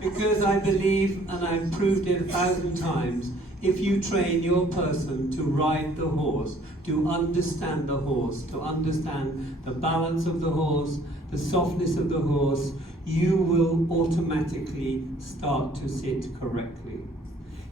Because I believe, and I've proved it 1,000 times, if you train your person to ride the horse, to understand the horse, to understand the balance of the horse, the softness of the horse, you will automatically start to sit correctly.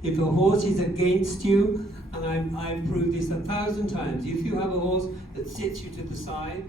If a horse is against you, and I've proved this 1,000 times, if you have a horse that sits you to the side,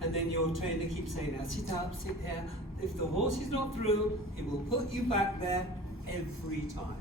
and then your trainer keeps saying, now sit up, sit here, if the horse is not through, it will put you back there every time.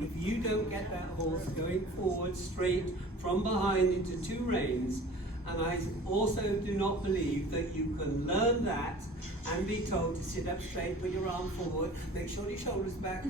If you don't get that horse going forward straight from behind into 2 reins, and I also do not believe that you can learn that and be told to sit up straight, put your arm forward, make sure your shoulders back.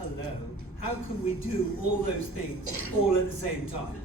Hello. How can we do all those things all at the same time?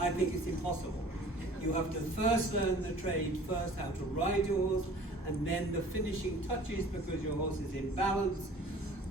I think it's impossible. You have to first learn the trade, first how to ride your horse, and then the finishing touches because your horse is in balance.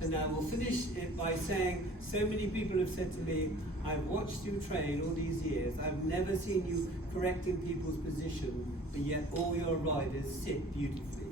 And I will finish it by saying, so many people have said to me, I've watched you train all these years, I've never seen you correcting people's position, but yet all your riders sit beautifully.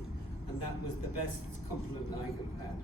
And that was the best compliment I could have had.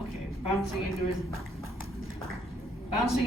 Okay, bouncing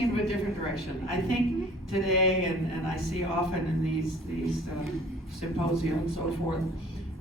into a different direction. I think today, and I see often in these symposia and so forth,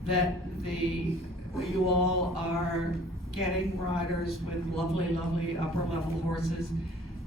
that you all are getting riders with lovely upper level horses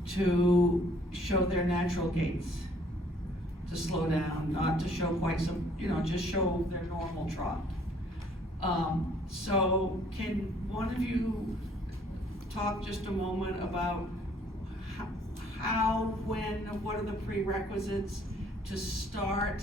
to show their natural gaits, to slow down, not to show quite some, just show their normal trot. So can one of you talk just a moment about how, when, what are the prerequisites to start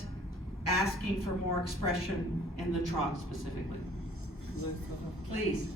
asking for more expression in the trot specifically? Please.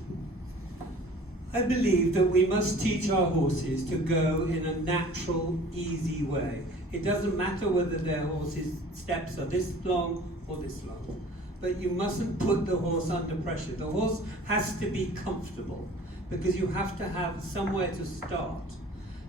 I believe that we must teach our horses to go in a natural, easy way. It doesn't matter whether their horse's steps are this long or this long, but you mustn't put the horse under pressure. The horse has to be comfortable because you have to have somewhere to start.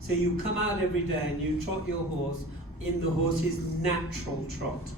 So you come out every day and you trot your horse in the horse's natural trot.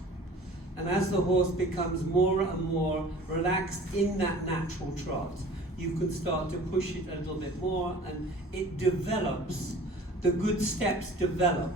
And as the horse becomes more and more relaxed in that natural trot, you can start to push it a little bit more and it develops. The good steps develop.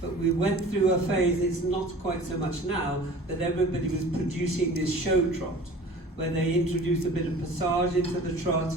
But we went through a phase, it's not quite so much now, that everybody was producing this show trot, where they introduce a bit of passage into the trot,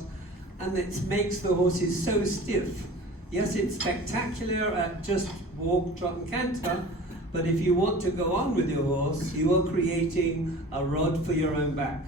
and it makes the horses so stiff. Yes, it's spectacular at just walk, trot and canter, but if you want to go on with your horse, you are creating a rod for your own back.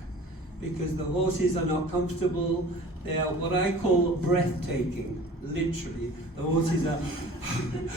Because the horses are not comfortable, they are what I call breathtaking, literally. The horses are, and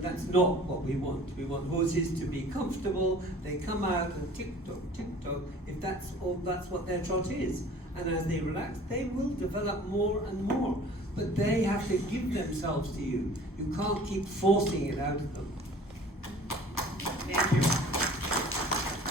that's not what we want. We want horses to be comfortable, they come out and tick-tock, if that's what their trot is. And as they relax, they will develop more and more. But they have to give themselves to you. You can't keep forcing it out of them. Thank you.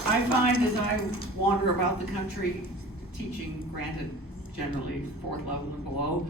I find as I wander about the country teaching, granted generally 4th level and below,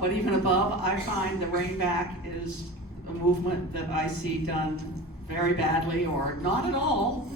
but even above, I find the rein back is a movement that I see done very badly or not at all.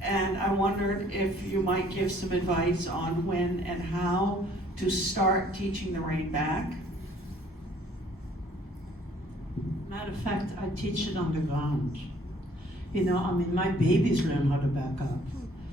And I wondered if you might give some advice on when and how to start teaching the rein back. Matter of fact, I teach it on the ground. My babies learn how to back up.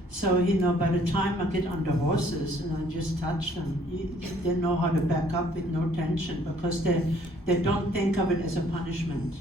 So, by the time I get on the horses and I just touch them, they know how to back up with no tension because they don't think of it as a punishment.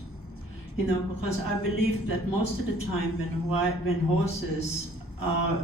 Because I believe that most of the time when horses are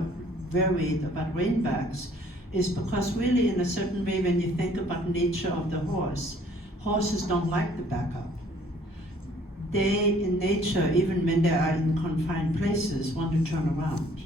worried about rein backs, is because really in a certain way when you think about nature of the horse, horses don't like the backup. They, in nature, even when they are in confined places, want to turn around.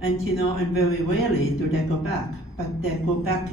And and very rarely do they go back, but they go back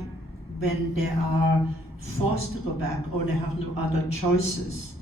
when they are forced to go back or they have no other choices.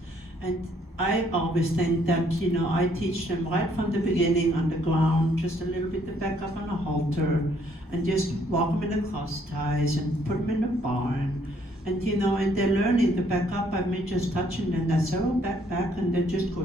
And I always think that, I teach them right from the beginning on the ground, just a little bit to back up on a halter, and just walk them in the cross ties and put them in the barn. And and they're learning to back up by me just touching them. That's back, and they just go,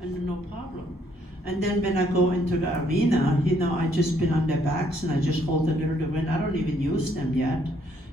and no problem. And then when I go into the arena, I just been on their backs and I just hold a little the rein. I don't even use them yet.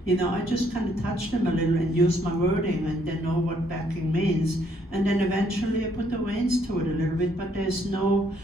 I just kind of touch them a little and use my wording and they know what backing means. And then eventually I put the reins to it a little bit, but there's no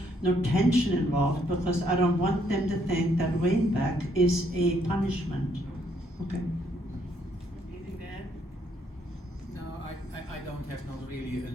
tension involved because I don't want them to think that rein back is a punishment. Okay. Anything to add? No, I don't have not really a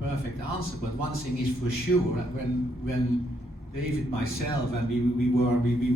perfect answer, but one thing is for sure, when David, myself, and we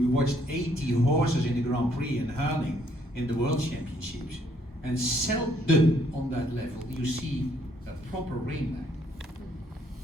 watched 80 horses in the Grand Prix in Herning in the World Championships, and seldom on that level you see a proper rein back.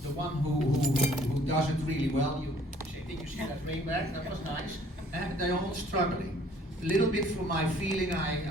The one who does it really well, you say, did you see that rein back? That was nice. And they're all struggling. A little bit from my feeling, I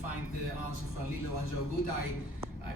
find the answer for Lilo and so good. I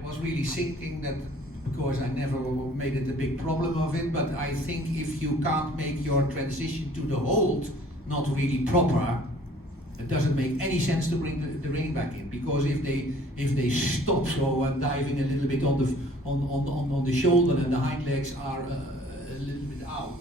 was really thinking that, because I never made it a big problem of it, but I think if you can't make your transition to the hold not really proper, it doesn't make any sense to bring the rein back in, because if they stop so and diving a little bit on the shoulder and the hind legs are a little bit out.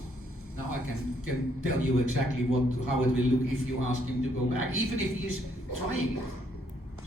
Now I can tell you exactly how it will look if you ask him to go back, even if he is trying it.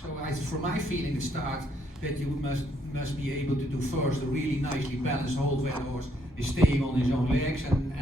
So for my feeling, it starts that you must be able to do first a really nicely balanced hold where the horse is staying on his own legs and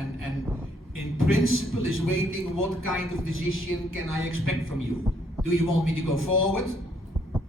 in principle is waiting, what kind of decision can I expect from you? Do you want me to go forward?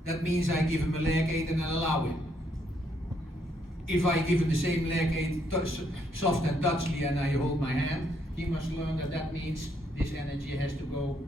That means I give him a leg aid and I allow him. If I give him the same leg aid, soft and touchly, and I hold my hand, he must learn that means this energy has to go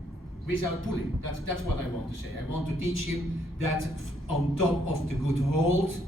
without pulling. That's what I want to say. I want to teach him that on top of the good hold,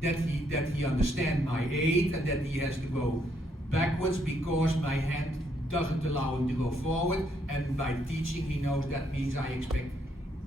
that he understands my aid and that he has to go backwards because my hand doesn't allow him to go forward, and by teaching he knows that means I expect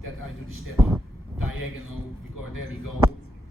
that I do the step diagonal, because there we go.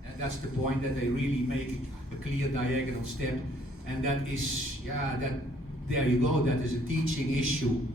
And that's the point, that they really make a clear diagonal step, and that is, there you go, that is a teaching issue.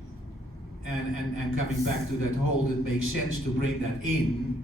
And coming back to that hold, it makes sense to bring that in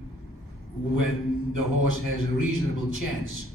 when the horse has a reasonable chance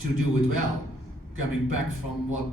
to do it well. Coming back from what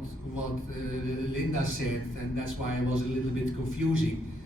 Linda said, and that's why I was a little bit confusing.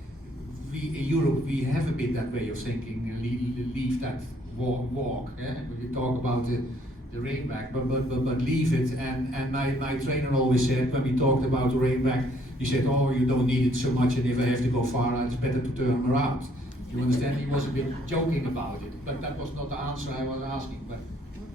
In Europe, we have a bit that way of thinking, and leave that walk. We talk about the rein back, but leave it. And my trainer always said, when we talked about the rein back, he said, oh, you don't need it so much, and if I have to go far, it's better to turn him around. You understand? He was a bit joking about it, but that was not the answer I was asking, but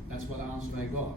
that's what the answer I got.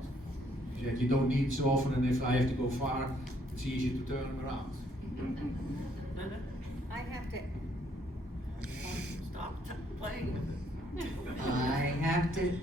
He said, you don't need it so often, and if I have to go far, it's easier to turn him around. I have to Stop playing with it. I have to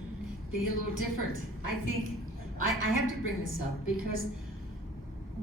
be a little different. I think I have to bring this up because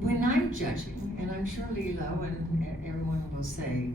when I'm judging, and I'm sure Lilo and everyone will say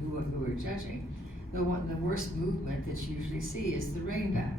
who are judging, the worst movement that you usually see is the rein back.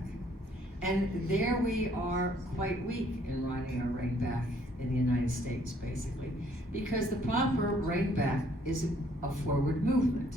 And there we are quite weak in riding our rein back in the United States, basically, because the proper rein back is a forward movement.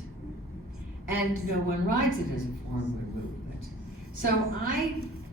And no one rides it as a forward movement. So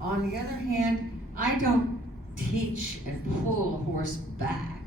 on the other hand, I don't teach and pull a horse back,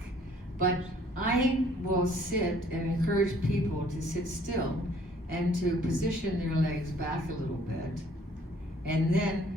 but I will sit and encourage people to sit still and to position their legs back a little bit, and then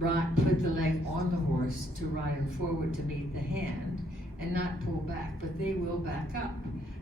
put the leg on the horse to ride him forward to meet the hand, and not pull back, but they will back up.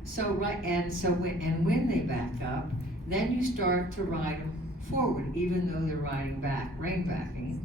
So when they back up, then you start to ride them forward, even though they're riding back, rein backing,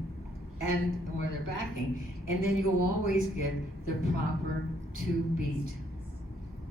and where they're backing, and then you'll always get the proper 2-beat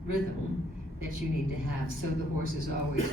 rhythm that you need to have, so the horse is always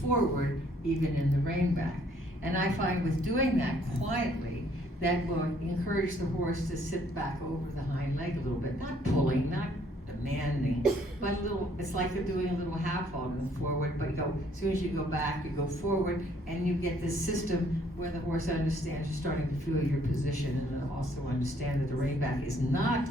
forward, even in the rein back. And I find with doing that quietly, that will encourage the horse to sit back over the hind leg a little bit, not pulling, not demanding, but a little. It's like they're doing a little half hold and forward, but as soon as you go back, you go forward, and you get this system where the horse understands you're starting to feel your position, and then also understand that the rein back is not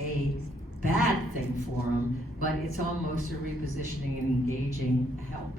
a bad thing for them, but it's almost a repositioning and engaging help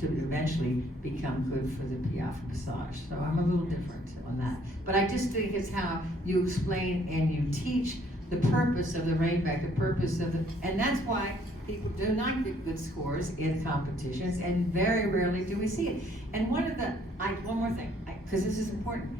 to eventually become good for the Piaffe massage. So I'm a little different on that. But I just think it's how you explain and you teach the purpose of the rainback, the purpose of and that's why people do not get good scores in competitions, and very rarely do we see it. And one more thing, because this is important.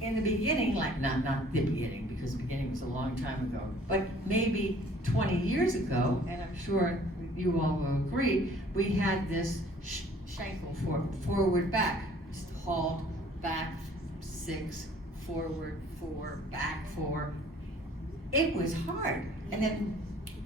In the beginning, like not the beginning, because the beginning was a long time ago, but maybe 20 years ago, and I'm sure you all will agree, we had this Schenkel forward, back, halt, back, 6, forward, 4, back, 4. It was hard, and then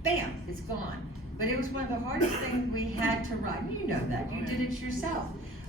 bam, it's gone. But it was one of the hardest things we had to write. You know that, you did it yourself.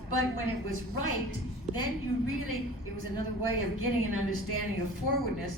But when it was right, then you really, it was another way of getting an understanding of forwardness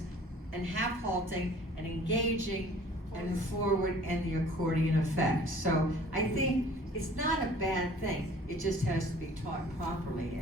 and half halting and engaging and forward and the accordion effect. So I think it's not a bad thing. It just has to be taught properly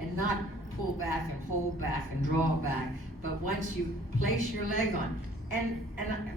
and not pull back and hold back and draw back. But once you place your leg on, and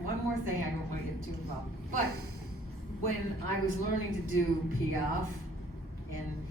one more thing, I don't want to get too involved, but when I was learning to do Piaffe and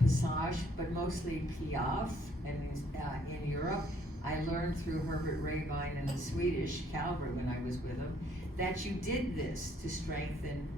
Passage, but mostly Piaffe in Europe, I learned through Herbert Rabine and the Swedish Calvert when I was with him, that you did this to strengthen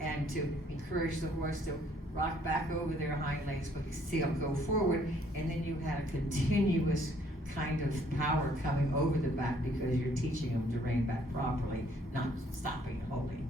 and to encourage the horse to rock back over their hind legs, but still go forward, and then you had a continuous kind of power coming over the back because you're teaching them to rein back properly, not stopping and holding.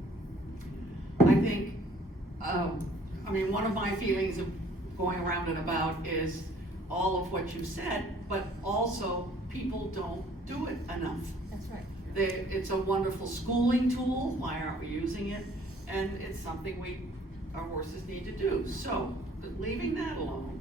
I think, one of my feelings of going around and about is all of what you said, but also people don't do it enough. That's right. It's a wonderful schooling tool, why aren't we using it? And it's something our horses need to do. So, leaving that alone,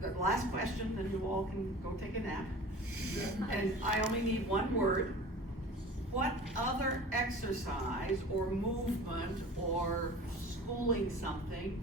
the last question, then you all can go take a nap. And I only need one word. What other exercise or movement or schooling something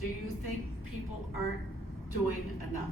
do you think people aren't doing enough?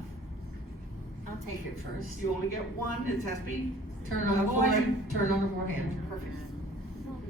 I'll take it first. You only get one, it has to be Turn on the forehand. Turn on the forehand. perfect.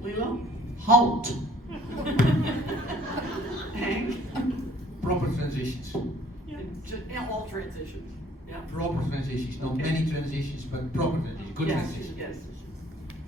Lilo? Halt. Hank? Proper transitions. Yeah, all transitions, yeah. Proper transitions, not Okay. many transitions, but proper transitions, good Yes, transitions. yes.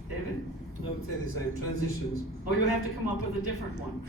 David? I would say the same, transitions. Oh, you have to come up with a different one.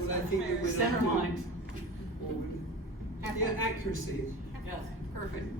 Well, I think that we're not Center doing mind. forward. Yeah, accuracy. Yes, perfect.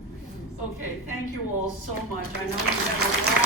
Okay, thank you all so much. I know you have a long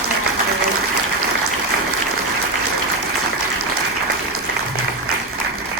day.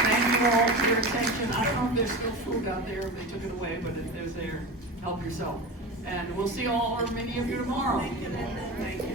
Thank you all for your attention. I don't know if there's still food out there, if they took it away, but if there's there, help yourself. And we'll see all, or many of you tomorrow. Thank you.